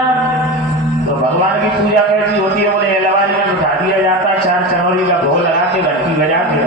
तो भगवान की पूजा कैसी होती है, बोले एलवानी में बिठा दिया जाता है, 4 चनौरी का भोग लगा के घंटी बजा के।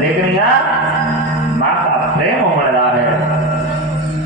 लेकिन यहाँ माँ का प्रेम उमड़दार है,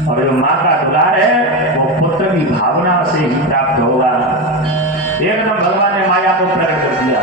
और जो माँ का दुलार है वो पुत्र की भावना से ही प्राप्त होगा। एकदम भगवान ने माया को प्रकट कर दिया।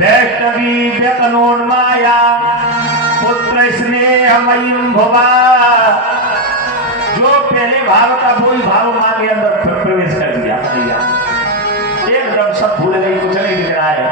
वैष्णवी व्यकनोन माया पुत्र स्नेहमयीं भुवा। जो पहले भाव था वही भाव माँ के अंदर प्रवेश कर दिया। एकदम सब भूल गई, कुछ नहीं दिख रहा है।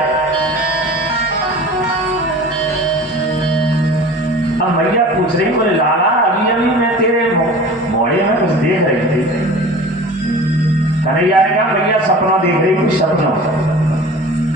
अब मैया पूछ रही, बोले लाला अभी अभी मैं तेरे मोड़े में कुछ देख रही थी। कन्हैया ने कहा भैया सपना देख रही, कुछ सपना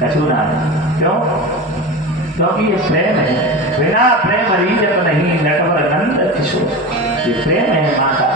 कछू ना। क्यों? क्योंकि ये प्रेम है, बिना प्रेम रीजत नहीं नटवर नंद किशोर। ये प्रेम है माँ का।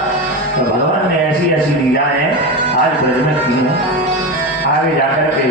तो भगवान ने ऐसी ऐसी लीलाएं आज ब्रज में की हैं। आगे जाकर के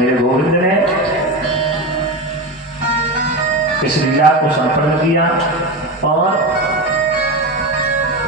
मेरे गोविंद ने इस लीला को संपन्न किया, और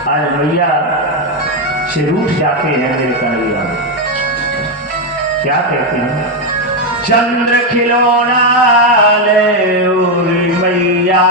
आज मैया से रूठ जाते हैं मेरे कन्हैया। क्या कहते हैं? चंद्र खिलौना ले उरी मैया,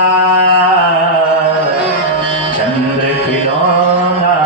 चंद्र खिलौना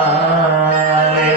ले।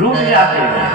रूठ जाते हैं,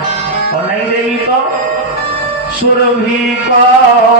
और नहीं देगी तो सुरभि को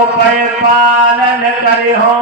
पय पालन करे हो,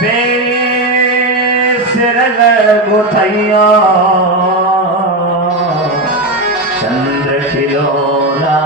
बेरे सिर गुथैया, चंद्र खिलौना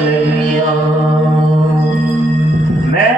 लियो। मैं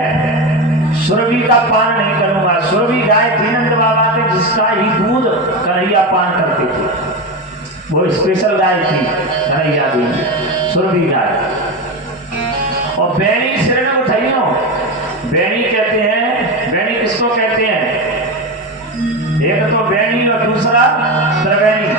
सुरभि का पान नहीं करूंगा। सुरभि गाय दीनंद बाबा के जिसका ही दूध कन्हैया पान करते थे, वो स्पेशल गाय थी कन्हैया दी, सुरभि गाय। और बैणी सिर में उठाइयो, बैणी कहते हैं, बैणी किसको कहते हैं? एक तो बैणी और दूसरा त्रिवेणी।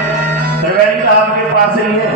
त्रिवेणी तो आपके पास ही है,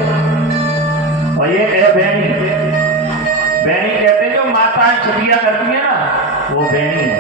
और ये है बैणी। बैणी कहते हैं जो माताएं छुट्टियां करती है ना, वो बैणी है।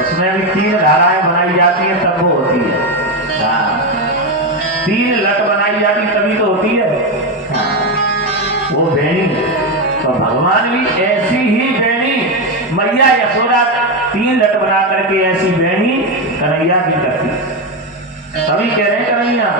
उसमें भी 3 धाराएं बनाई जाती है तब वो होती है। हाँ, 3 लट बनाई जाती तभी तो होती है। हाँ, वो बैणी है। तो भगवान भी ऐसी ही बैणी, मैया यशोदा 3 लट बना करके ऐसी बैणी कन्हैया भी करती। तभी कह रहे हैं कन्हैया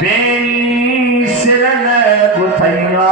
बैणी सिर गुथैया,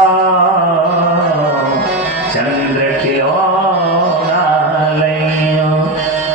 चंद्र खिलौना लइयो।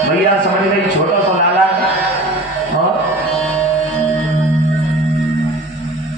मैया समझ गई छोटा सा लाला, और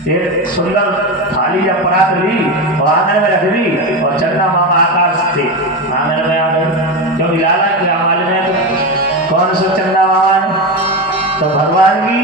एक सुंदर थाली या परात ली और आंगन में रख दी, और चंदा मामा आकाश थे आंगन में आ गए। क्योंकि लाला क्या मालूम है कौन सा चंदा मामा है? तो भगवान की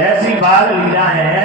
ऐसी बाल लीला है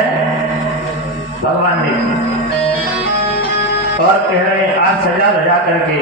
भगवान ने की। और कह रहे हैं आज सजा धजा करके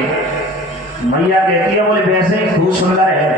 मैया कहती है, बोले वैसे ही खूब सुंदर है,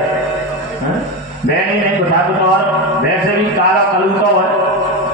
बैणी नहीं बता तो, और वैसे भी काला कलूका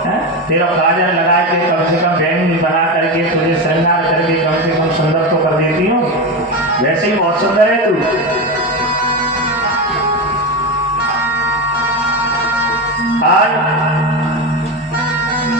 है, तेरा काजल लगा के कम से कम बैणी बना करके तुझे श्रृंगार करके कम से कम सुंदर तो कर देती हूँ, वैसे ही बहुत सुंदर है तू। आज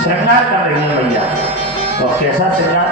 श्रृंगार कर रही है मैया, तो कैसा श्रृंगार?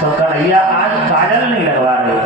तो कन्हैया आज काजल नहीं लगवा रहे।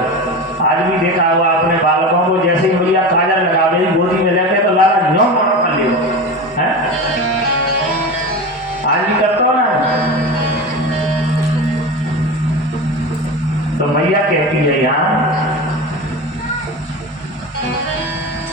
आज भी देखा हुआ अपने बालकों को, जैसे ही मैया काजल लगा रही गोदी में लेते तो लाला न्यों कर ले, आज भी करते हो ना। तो मैया कहती है यहाँ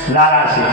लाला से,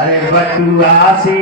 अरे बटुआ से,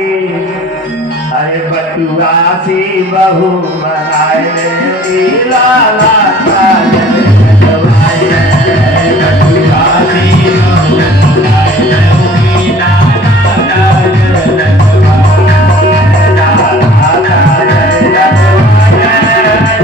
अरे बटुआ से बहू बनाए रे लाला काजल लगवाए, बटुआ से बहू बनाए रे लाला काजल लगवाए, लाला काजल लगवाए,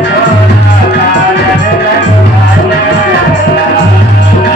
छोरा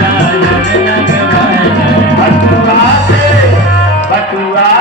काजल लगवाए, बटुआ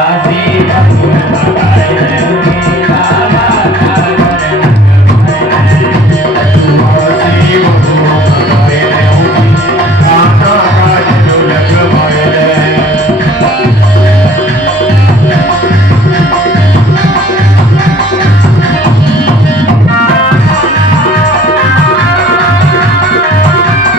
काशी बहु लगाए रहुगी लाला काजल काशी बहु लगाए रहूंगी लाला काजल लगवाए रे।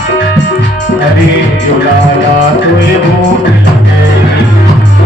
अरे जो लाला तुझे भूख लगेगी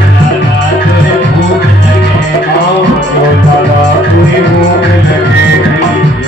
लाला तुझे भूख लगे आओ जो लाला तुझे भूख लगेगी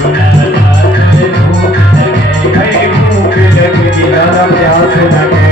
जो लाला तुझे भूख लगे अरे भूख लगेगी लाला प्यास लगे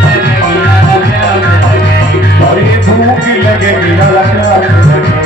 लगेगी लाला प्यास लगेगी अरे भूख लगेगी लाला प्यास लगे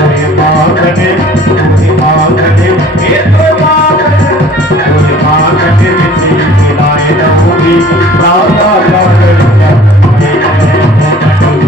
तुझे माँ करे तुझे माँ करे ये तो माँ करे तुझे माँ करे किसी खिलाए रहूंगी लाला काजल लगवाए रे।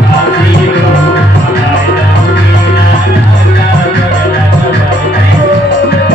काशी बहु लगाए रहुगी लाला काजल लगवाए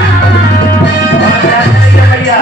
और क्या करेंगे भैया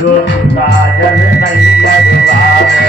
जो काजल नहीं लगवावे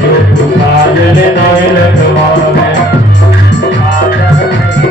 जो तू काजल नहीं लगवावे काजल नहीं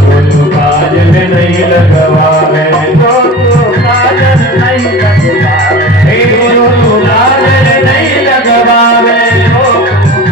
जो तू काजल नहीं लगवावे जो तू काजल नहीं लगवावे जो तू काजल नहीं लगवावे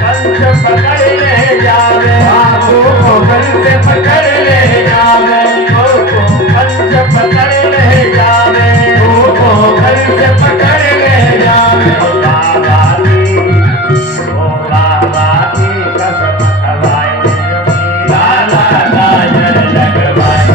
पंच पकड़ ले जावे आपको गल से पकड़ ले जावे पंच पकड़ ले जावे आपको गल से पकड़ ले जावे बाबा की कसम खवाए लाला काजल लगवाए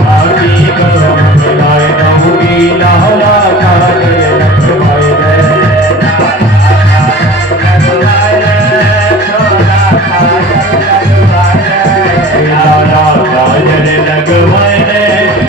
काशी कसम खिलाए रहूंगी लाला काजल लगवाए रे। लाला काजल लगवाए रे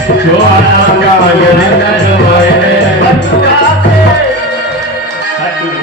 छोरा काजल लगवाए रे।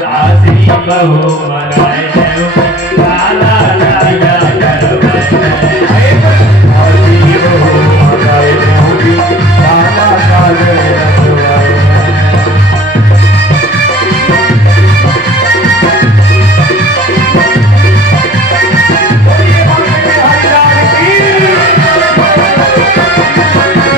काशी बहु लगाए रहुगी लाला काजल लगवाए काशी बहु लगाए रहूंगी लाला काजल लगवाए रे।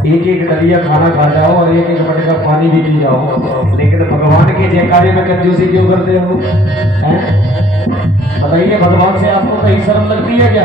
एक एक डलिया खाना खा जाओ और एक एक मटका पानी भी पी जाओ, लेकिन भगवान के जयकारे में कंजूसी क्यों करते हो? हैं? बताइए, भगवान से आपको कहीं शर्म लगती है क्या?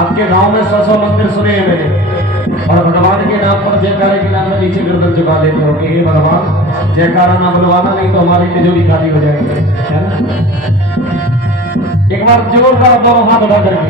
आपके गांव में 100 मंदिर सुने हैं मैंने, और भगवान के नाम पर जयकारे के नाम में नीचे गर्दन झुका देते हो कि हे भगवान जयकारा ना बुलवाना, नहीं तो हमारी तिजोरी खाली हो जाएगी, है ना? एक बार जोरदार दोनों हाथ उठा करके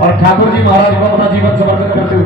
और ठाकुर जी महाराज को अपना जीवन समर्पित करते हुए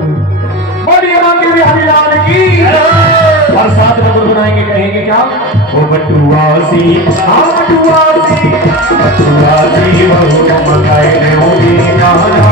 बोलिए मां के बिहारी लाल की। और साथ में गुनगुनाएंगे, कहेंगे क्या? ओ बटुआसी, हाँ बटुआसी, बटुआसी बहु मकाए ने होली ना ना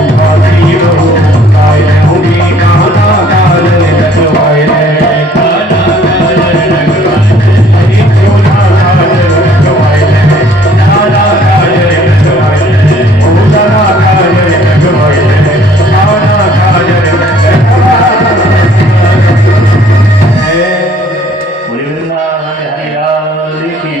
बोले वृंदावन हरि लाल की।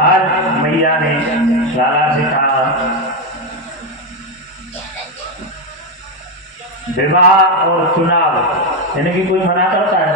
आज मैया ने लाला से कहा, विवाह और चुनाव यानी कि कोई मना करता है?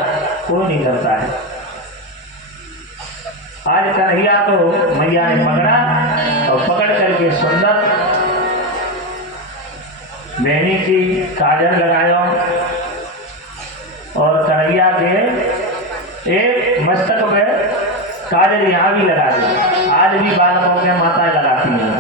कोई नहीं करता है। आज कन्हैया तो मैया ने पकड़ा और पकड़ करके सुंदर बेनी की काजल लगाया और कन्हैया के एक मस्तक में काजल यहाँ भी लगा दी। आज भी बालकों के माताएं लगाती हैं।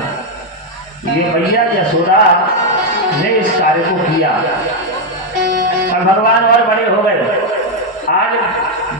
ये मैया यशोदा ने इस कार्य को किया और भगवान और बड़े हो गए। आज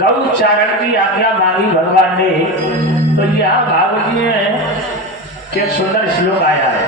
गौ चारण की आज्ञा मांगी भगवान ने, तो यहाँ भागवत जी में एक सुंदर श्लोक आया है।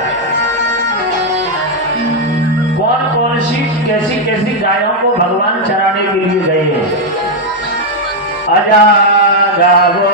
कौन कौन सी कैसी कैसी गायों को भगवान चराने के लिए गए हैं? अजा गावो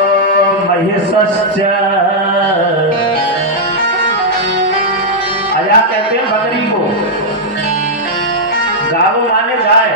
महिषश्च, अजा कहते हैं बकरी को, गावो माने गाय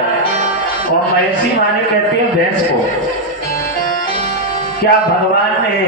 और महिषी माने कहते हैं भैंस को। क्या भगवान ने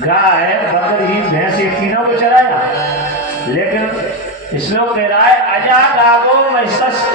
गाय बकरी भैंस ये तीनों को चराया? लेकिन इसमें कह रहा है अजा गावो महिषश्च।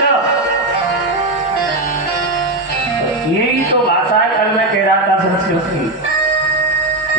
यही तो भाषा है, कल मैं कह रहा था संस्कृत की,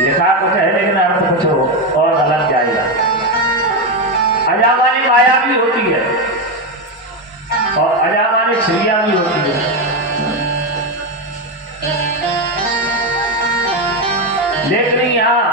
लिखा कुछ है लेकिन अर्थ कुछ हो और अलग जाएगा। अजा माने माया भी होती है और अजा माने श्रिया भी होती है। लेकिन यहाँ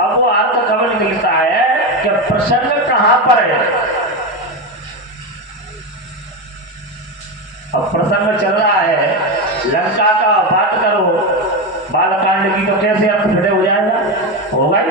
अब वो अर्थ कब निकलता है कि प्रसंग कहां पर है। अब प्रसंग चल रहा है लंका का, बात करो बालकांड की, तो कैसे अर्थ खड़े हो जाएगा? होगा ही।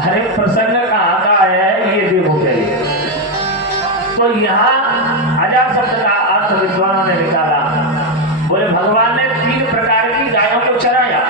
अरे प्रसंग कहां का है ये देखो चाहिए। तो यहाँ अजा शब्द का अर्थ विद्वानों ने निकाला, बोले भगवान ने 3 प्रकार की गायों को चराया।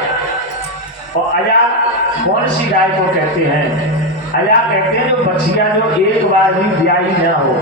और अजा कौन सी गाय को कहते हैं? अजा कहते हैं जो बछिया जो एक बार भी ब्याही न हो,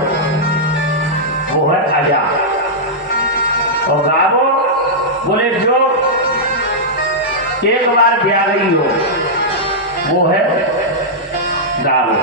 वो है अजा। और गावो बोले जो एक बार ब्याह गई हो, वो है गावो।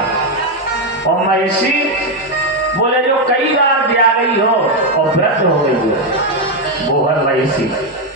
और महिषी बोले जो कई बार ब्याह गई हो और वृद्ध हो गई हो, वो है महिषी।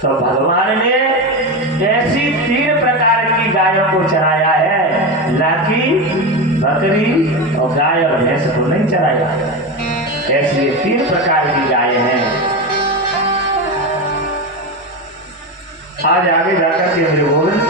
तो भगवान ने ऐसी 3 प्रकार की गायों को चराया है, ना कि बकरी और गाय और भैंस को नहीं चराया। ऐसी 3 प्रकार की गायें हैं। आज आगे जाकर के मेरे गोविंद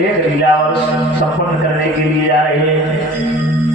एक लीला और संपन्न करने के लिए जा रहे हैं।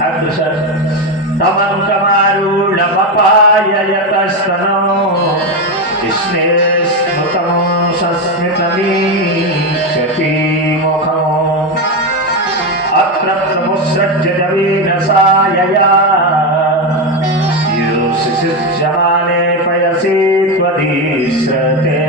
अग्रसर तमं कमारूढ़ पपाययतस्तनो स्नेहस्मृतं सस्मितमीक्षति मुखम् अत्र प्रमुत्सृज्य जवेन सायया योषिषमाने पयसि त्वदीश्रते।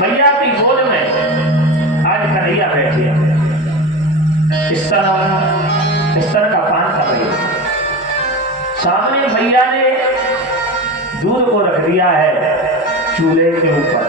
मैया की गोद में आज कन्हैया बैठी है, इस तरह का पान कर रही है। सामने मैया ने दूध को रख दिया है, चूल्हे के ऊपर।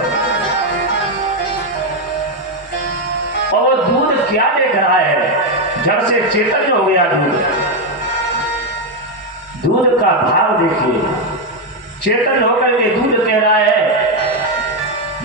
और दूध क्या देख रहा है, जब से चेतन हो गया दूध का भाव देखिए। चेतन होकर के दूध कह रहा है,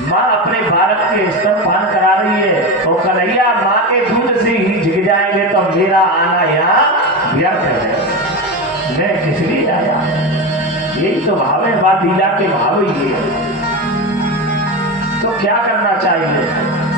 माँ अपने बालक के स्तनपान करा रही है, और कन्हैया माँ के दूध से ही झिक जाएंगे तो मेरा आना यहाँ व्यर्थ है, मैं किस लिए आया। यही तो भाव है, बात लीला के भाव ही है। तो क्या करना चाहिए?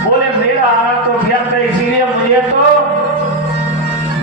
बोले मेरा आना तो व्यर्थ है, इसीलिए मुझे तो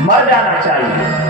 मर जाना चाहिए।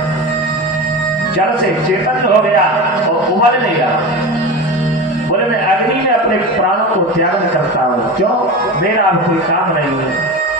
जड़ से चेतन हो गया और उमर नहीं रहा। बोले मैं अग्नि में अपने प्राणों को त्याग करता हूँ, क्यों? मेरा अब कोई काम नहीं है।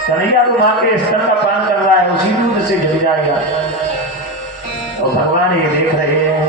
कन्हैया तो माँ के स्तन का पान कर रहा है, उसी दूध से जल जाएगा। और भगवान ये देख रहे हैं,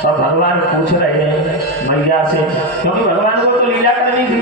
और भगवान पूछ रहे हैं मैया से, क्योंकि भगवान को तो लीला करनी थी।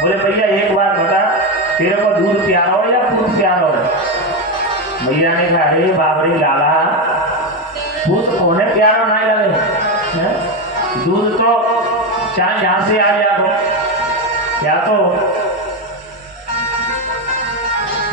बोले भैया एक बात बता, तेरे को दूध प्यारा हो या दूध प्यारा हो? भैया ने कहा, अरे बाबरे लाला, दूध कौन है प्यारा नहीं लगे? दूध तो चाहे जहां से आ गया हो, क्या तो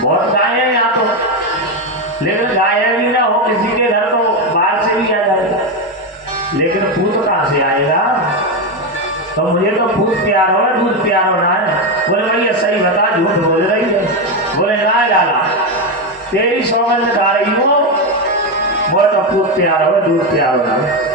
बहुत गाय है यहाँ तो, लेकिन गाय भी ना हो किसी के घर तो बाहर से भी आ जाएगा, लेकिन पूत कहां से आएगा? तो मुझे तो पूत प्यार हो, दूध प्यार होना है। बोले भैया सही बता, झूठ बोल रही है। बोले ना लाला, तेरी सौगंध खा रही हूँ, वो तो पूत प्यार हो, दूध प्यार होना है।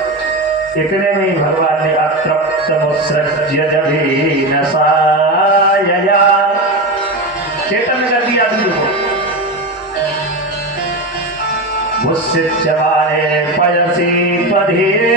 इतने में भगवान ने अतृप्तमुत्सृज्य जभीन सायया चेतन कर दिया दूध को। मुस्सिच्यमाने पयसि त्वधीरे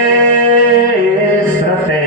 स्रते।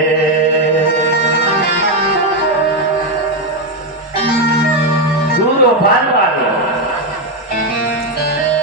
दूध उफान पा गया,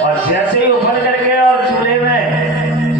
और जैसे ही उफल करके और चूल्हे में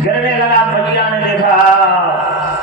गिरने लगा, मैया ने देखा,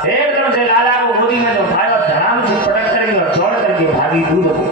एकदम से लाला को गोदी में तो उठाया और धड़ाम से पटक करके और दौड़ करके भागी दूध को।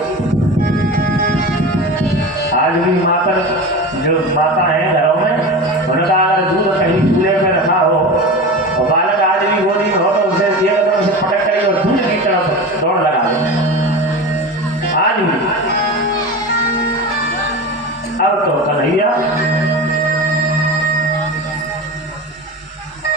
आज भी माता, जो माता है घरों में, उनका अगर दूध कहीं चूल्हे में रखा हो और बालक आज भी गोदी में हो तो उसे एकदम से पटक करके और दूध की तरफ दौड़ लगा दो। आज भी अब तो कन्हैया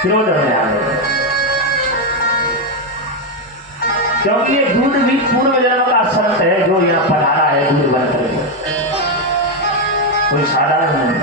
क्रोध में आ गए, क्योंकि ये दूध भी पूर्व जन्म का संत है जो यहाँ पधारा है दूध बनकर, कोई साधारण नहीं।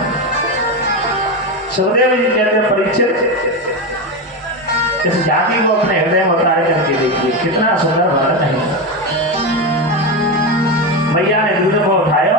सुखदेव जी कहते हैं, परीक्षित इस जाति को अपने हृदय में उतार करके देखिए, कितना सुंदर वर्णन है। मैया ने दूध को उठाया,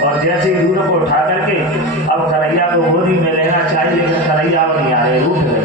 और जैसे ही दूध को उठा करके अब कन्हैया को गोदी में लेना चाहिए, लेकिन कन्हैया नहीं आ रहे, रूठ गए।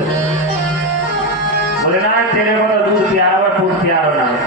बोले ना तेरे को तो दूध प्यार हो, दूध प्यार होना है।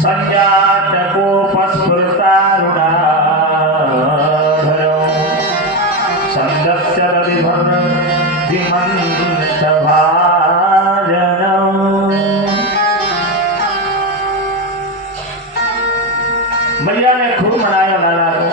संजात को पस्फुरता संदस्य रविभर विमंत भाजनम। मैया ने खूब मनाया लाला को,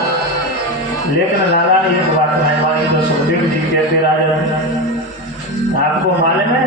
लेकिन लाला ने एक बात नहीं मानी। तो सुखदेव जी कहते, राजन आपको मालूम है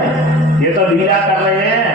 ये तो लीला कर रहे हैं,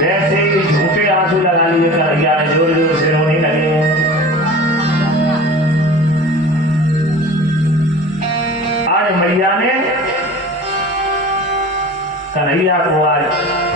वैसे ही झूठे आंसू लगा लिए कन्हैया ने, जोर जोर से रोने लगे। आज मैया ने कन्हैया को आज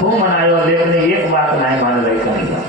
खूब मनाया, लेकिन एक बात नहीं मान रही कन्हैया।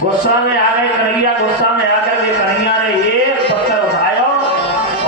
गुस्सा में आ गए कन्हैया, गुस्सा में आकर के कन्हैया ने एक पत्थर उठाया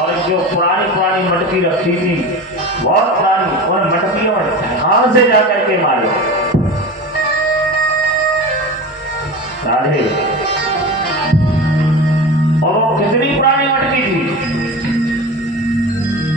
और जो पुरानी मटकी रखी थी, बहुत पुरानी, उन मटकियों में ध्यान से जाकर के मारे। राधे, और वो कितनी पुरानी मटकी थी,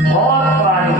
बहुत पुरानी।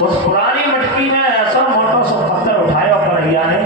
उस पुरानी मटकी में ऐसा मोटा सा पत्थर उठाया कन्हैया ने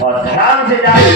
और ध्यान से जाकर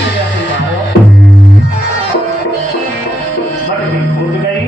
मटकी फूट गई,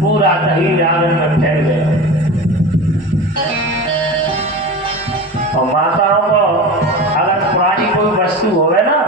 पूरा दही आंगन में फैल गया। और माताओं को अगर पुरानी कोई वस्तु होवे ना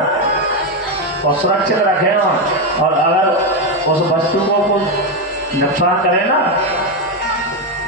तो सुरक्षित रखें, और अगर उस वस्तु को कुछ नुकसान करे ना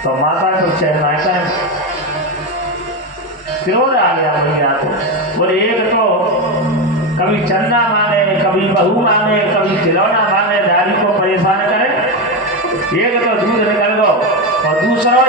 तो माता को चहनाता है, क्रोध आ गया मैया को। बोले एक तो कभी चंदा मांगे, कभी बहू मांगे, कभी खिलौना मांगे, नारी को परेशान करे। एक तो दूध निकल गो और दूसरा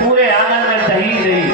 पूरे आंगन में दही गई।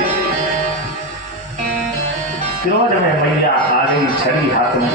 क्रोध में मैया आ गई, छड़ी हाथ में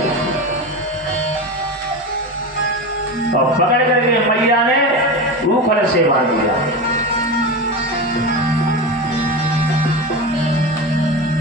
और पकड़ करके मैया ने ऊपर से बांध दिया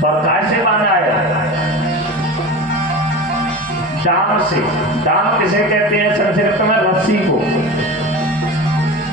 और कैसे बांधा है? दाम से। दाम किसे कहते हैं? संस्कृत में रस्सी को,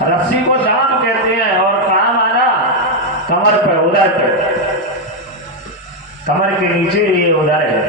रस्सी को दाम कहते हैं। और काम आना कमर पे, उधर पे, कमर के नीचे ये उधर है।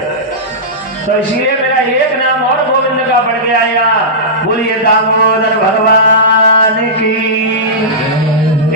तो इसलिए मेरा एक नाम और गोविंद का बढ़ गया। या बोलिए दामोदर भगवान की।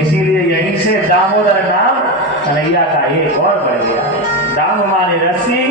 इसीलिए यहीं से दामोदर नाम कन्हैया का एक और बढ़ गया। दाम माने रस्सी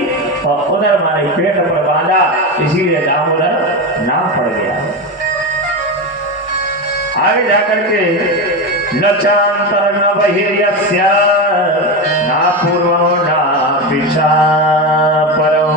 और उधर माने पेट पर बांधा, इसीलिए दामोदर नाम पड़ गया। आगे जाकर के न चांतर न बहिर्यस्य ना पूर्वो ना पिछा परम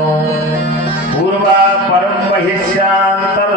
पूर्वा परम बहिष्यांतर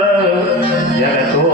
जगतो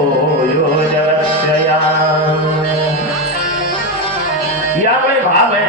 यो जगस्या। यहाँ बड़े भाव है।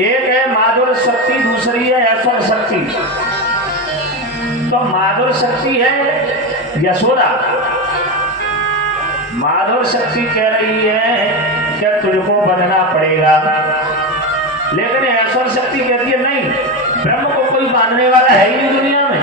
एक है माधुर शक्ति, दूसरी है ऐश्वर्य शक्ति। तो माधुर शक्ति है यशोदा। माधुर शक्ति कह रही है कि तुझको बनना पड़ेगा, लेकिन ऐश्वर्य शक्ति कहती है नहीं, ब्रह्म को कोई मानने वाला है ही नहीं दुनिया में।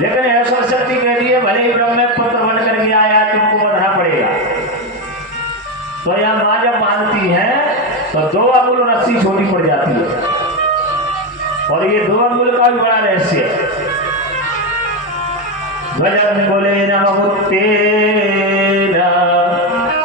लेकिन ऐश्वर्य शक्ति कहती है भले ही ब्रह्म में पुत्र बन करके आया, तुमको बनना पड़ेगा। तो यह मां जब मानती है तो 2 अंगुल रस्सी छोटी पड़ जाती है। और ये 2 अंगुल का भी बड़ा रहस्य है। भजन बोले नमोते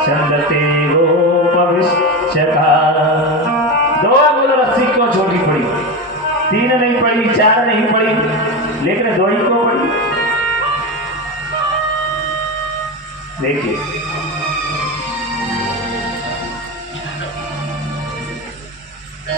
चंदते गोपविष्य का। 2 अंगुल रस्सी क्यों छोटी पड़ी? 3 नहीं पड़ी, 4 नहीं पड़ी, लेकिन 2 ही को पड़ी। देखिए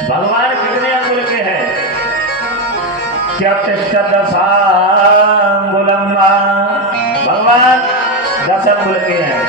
भगवान कितने अंगुल के हैं? क्या भगवान 10 अंगुल के हैं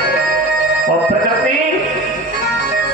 और प्रकृति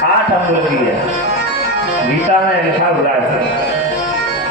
8 अंगुल की है। गीता में लिखा हुआ है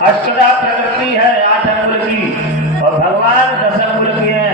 अष्टधा प्रकृति है 8 अंगुल की और भगवान 10 अंगुल की है।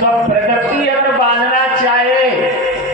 तो प्रकृति अगर बांधना चाहे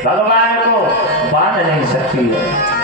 भगवान को बांध नहीं सकती है,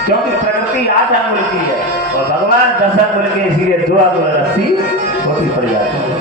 क्योंकि प्रकृति 8 अंगुल की है और भगवान 10 अंगुल के, इसीलिए 2 अंगुल रस्सी छोटी पड़ जाती है।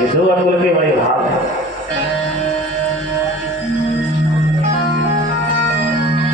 ये 2 अंगुल के बड़े भाव है।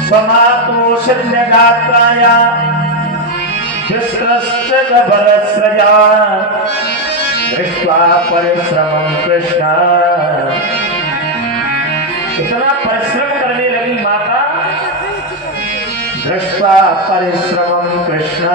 समातोषित गात्राया बलस्रजा दृष्ट्वा परिश्रमं कृष्ण। इतना परिश्रम करने लगी माता। दृष्ट्वा परिश्रमं कृष्ण।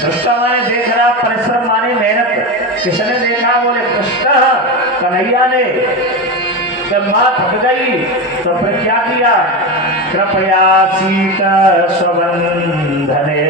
दृष्टा माने देख रहा, परिश्रम माने मेहनत। किसने देखा? बोले कृष्ण, कन्हैया ने। जब मां थक गई तो फिर क्या किया? कृपया सीता स्वबंधने,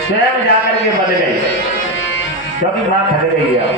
स्वयं जाकर के बंध गई, क्योंकि मां थक गई है।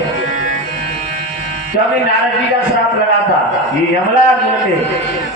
क्योंकि नारद जी का श्राप लगा था। ये यमला के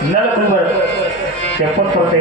नलकुबर के पुत्र थे।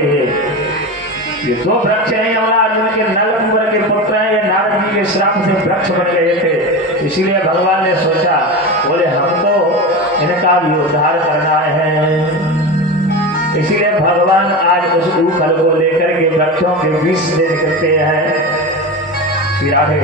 ये 2 वृक्ष हैं यमला अर्जुन के, नलकुबर के पुत्र हैं। ये नारद जी के श्राप से वृक्ष बन गए थे। इसीलिए भगवान ने सोचा, बोले हम तो इनका भी उद्धार करना है। इसीलिए भगवान आज उस ऊखल को लेकर के वृक्षों के बीच से निकलते हैं। श्री राधे।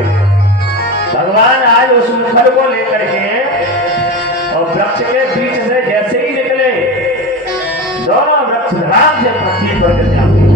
भगवान आज उस ऊखल को लेकर के और वृक्ष के बीच से जैसे ही निकले, दोनों वृक्ष राम से पृथ्वी पर गिर जाते हैं।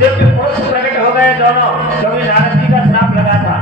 जब पुरुष प्रकट हो गए दोनों, क्योंकि नारद जी का श्राप लगा था।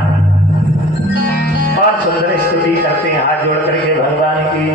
और सुंदर स्तुति करते हैं हाथ जोड़ करके भगवान की।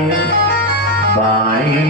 वाणी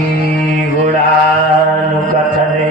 गुणानुकथने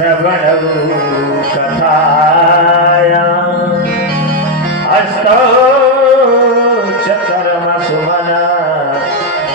श्रवणौ कथाया हस्तौ च कर्म सुमना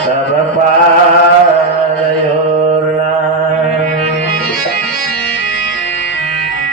तब पारयोर्ना।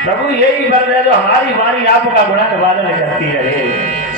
प्रभु यही बल है जो हमारी वाणी आपका गुणन वादन करती रहे।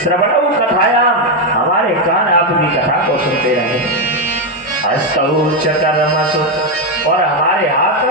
श्रवणौ कथायाम, हमारे कान आपकी कथा को सुनते रहे। हस्तौ च कर्मसु, और हमारे हाथ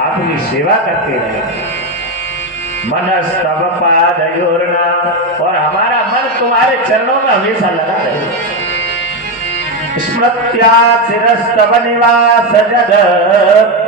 आपकी सेवा करते रहे। मनस्तव पादयोर्ना, और हमारा मन तुम्हारे चरणों में हमेशा लगा रहे। स्मृत्या शिरस्तव निवास जग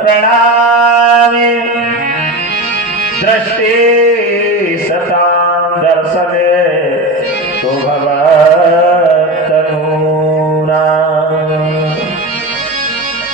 प्रणामे दृष्टि सतां दर्शने तो भवतनूना।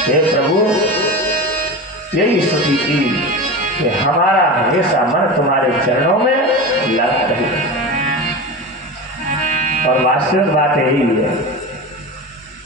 हे प्रभु, यही स्तुति की कि हमारा हमेशा मन तुम्हारे चरणों में लगा रहे। और वास्तविक बात यही है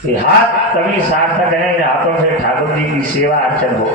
कि हाथ तभी सार्थक है इन हाथों से ठाकुर जी की सेवा अर्चन हो।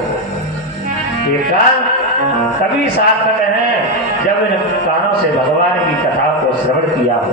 ये कान तभी सार्थक है जब इन कानों से भगवान की कथा को श्रवण किया हो।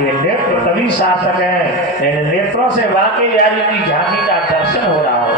ये नेत्र तभी सार्थक है इन नेत्रों से वाकई यारी की झांकी का दर्शन हो रहा हो।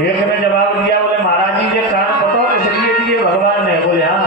एक ने जवाब दिया, बोले महाराज जी ये कान पतो इसलिए दिए भगवान ने। बोले हाँ।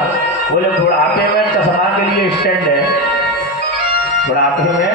बोले बुढ़ापे में चश्मा के लिए स्टैंड है, बुढ़ापे में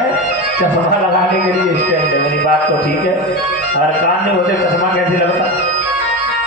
चश्मा लगाने के लिए स्टैंड है। मेरी बात तो ठीक है, हर कान नहीं होते चश्मा कैसे लगता?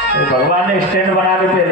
तो भगवान ने स्टैंड बना के दे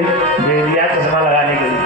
दिया चश्मा लगाने के लिए।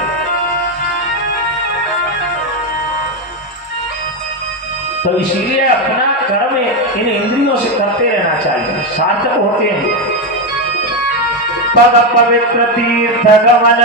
तो इसीलिए अपना कर्म इन इंद्रियों से करते रहना चाहिए, सार्थक होते हैं। पद पवित्र तीर्थ गमन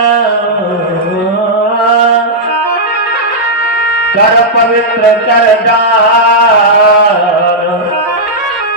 कर पवित्र कर दान,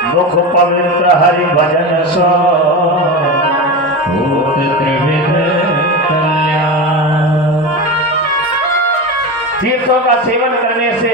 मुख पवित्र हरि भजन सो भूत त्रिविध कल्याण। तीर्थों का सेवन करने से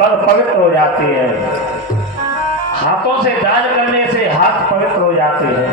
पद पवित्र हो जाते हैं। हाथों से दान करने से हाथ पवित्र हो जाते हैं।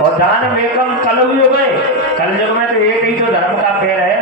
और दान वेकम कलयुग में, कलयुग में तो एक ही जो धर्म का पेड़ है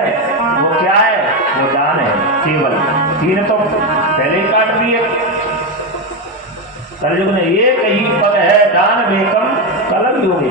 वो क्या है? वो दान है केवल। तीन तो पहले ही काट दिए। कलयुग में एक ही पद है, दान वेकम कलयुग।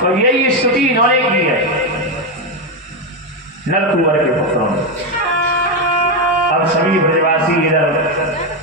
तो यही स्तुति इन्होंने की है नलकुंवर के पुत्रों ने। अब सभी ब्रजवासी इधर,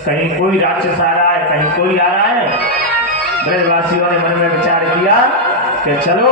कहीं कोई राक्षस आ रहा है, कहीं कोई आ रहा है। ब्रजवासियों ने मन में विचार किया कि चलो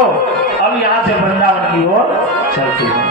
अब यहाँ से वृंदावन की ओर चलते हैं।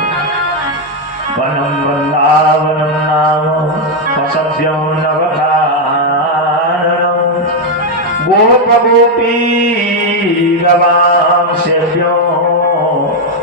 वनम वृंदावनम नाम वसभ्यो नवकाननम गोप गोपी गवां सेव्यो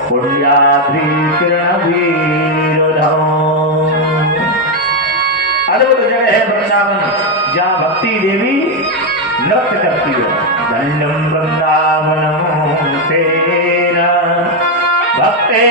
पुण्याद्रि किरण वीरधम। अद्भुत जगह है वृंदावन, जहाँ भक्ति देवी नृत्य करती है। धन्यम वृंदावनम तेना भक्ते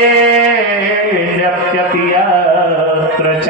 नृत्यति यत्र च।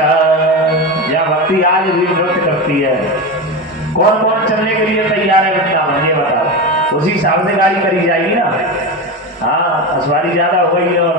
जहाँ भक्ति आज भी नृत्य करती है। कौन कौन चलने के लिए तैयार है वृंदावन, ये बताओ। उसी हिसाब से गाड़ी करी जाएगी ना। हाँ, सवारी ज्यादा हो गई और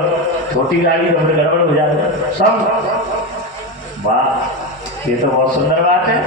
छोटी गाड़ी तो फिर गड़बड़ हो जाती सब। वाह, ये तो बहुत सुंदर बात है।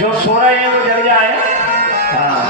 जो सो रहे हैं वो जग जाए, हाँ,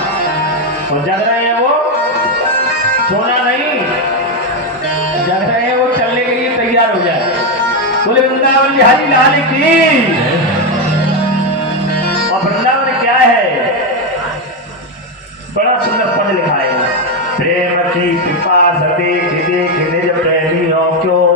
और जग रहे हैं वो सोना नहीं, जग रहे हैं वो चलने के लिए तैयार हो जाए। बोले वृंदावन बिहारी लाल की। और वृंदावन क्या है? बड़ा सुंदर पद लिखा है। प्रेम की पिपास देख देख निज प्रेमियों क्यों,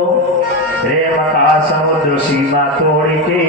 प्रेम का समुद्र सीमा तोड़ के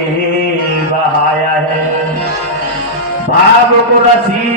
बहाया है। भाव को रसी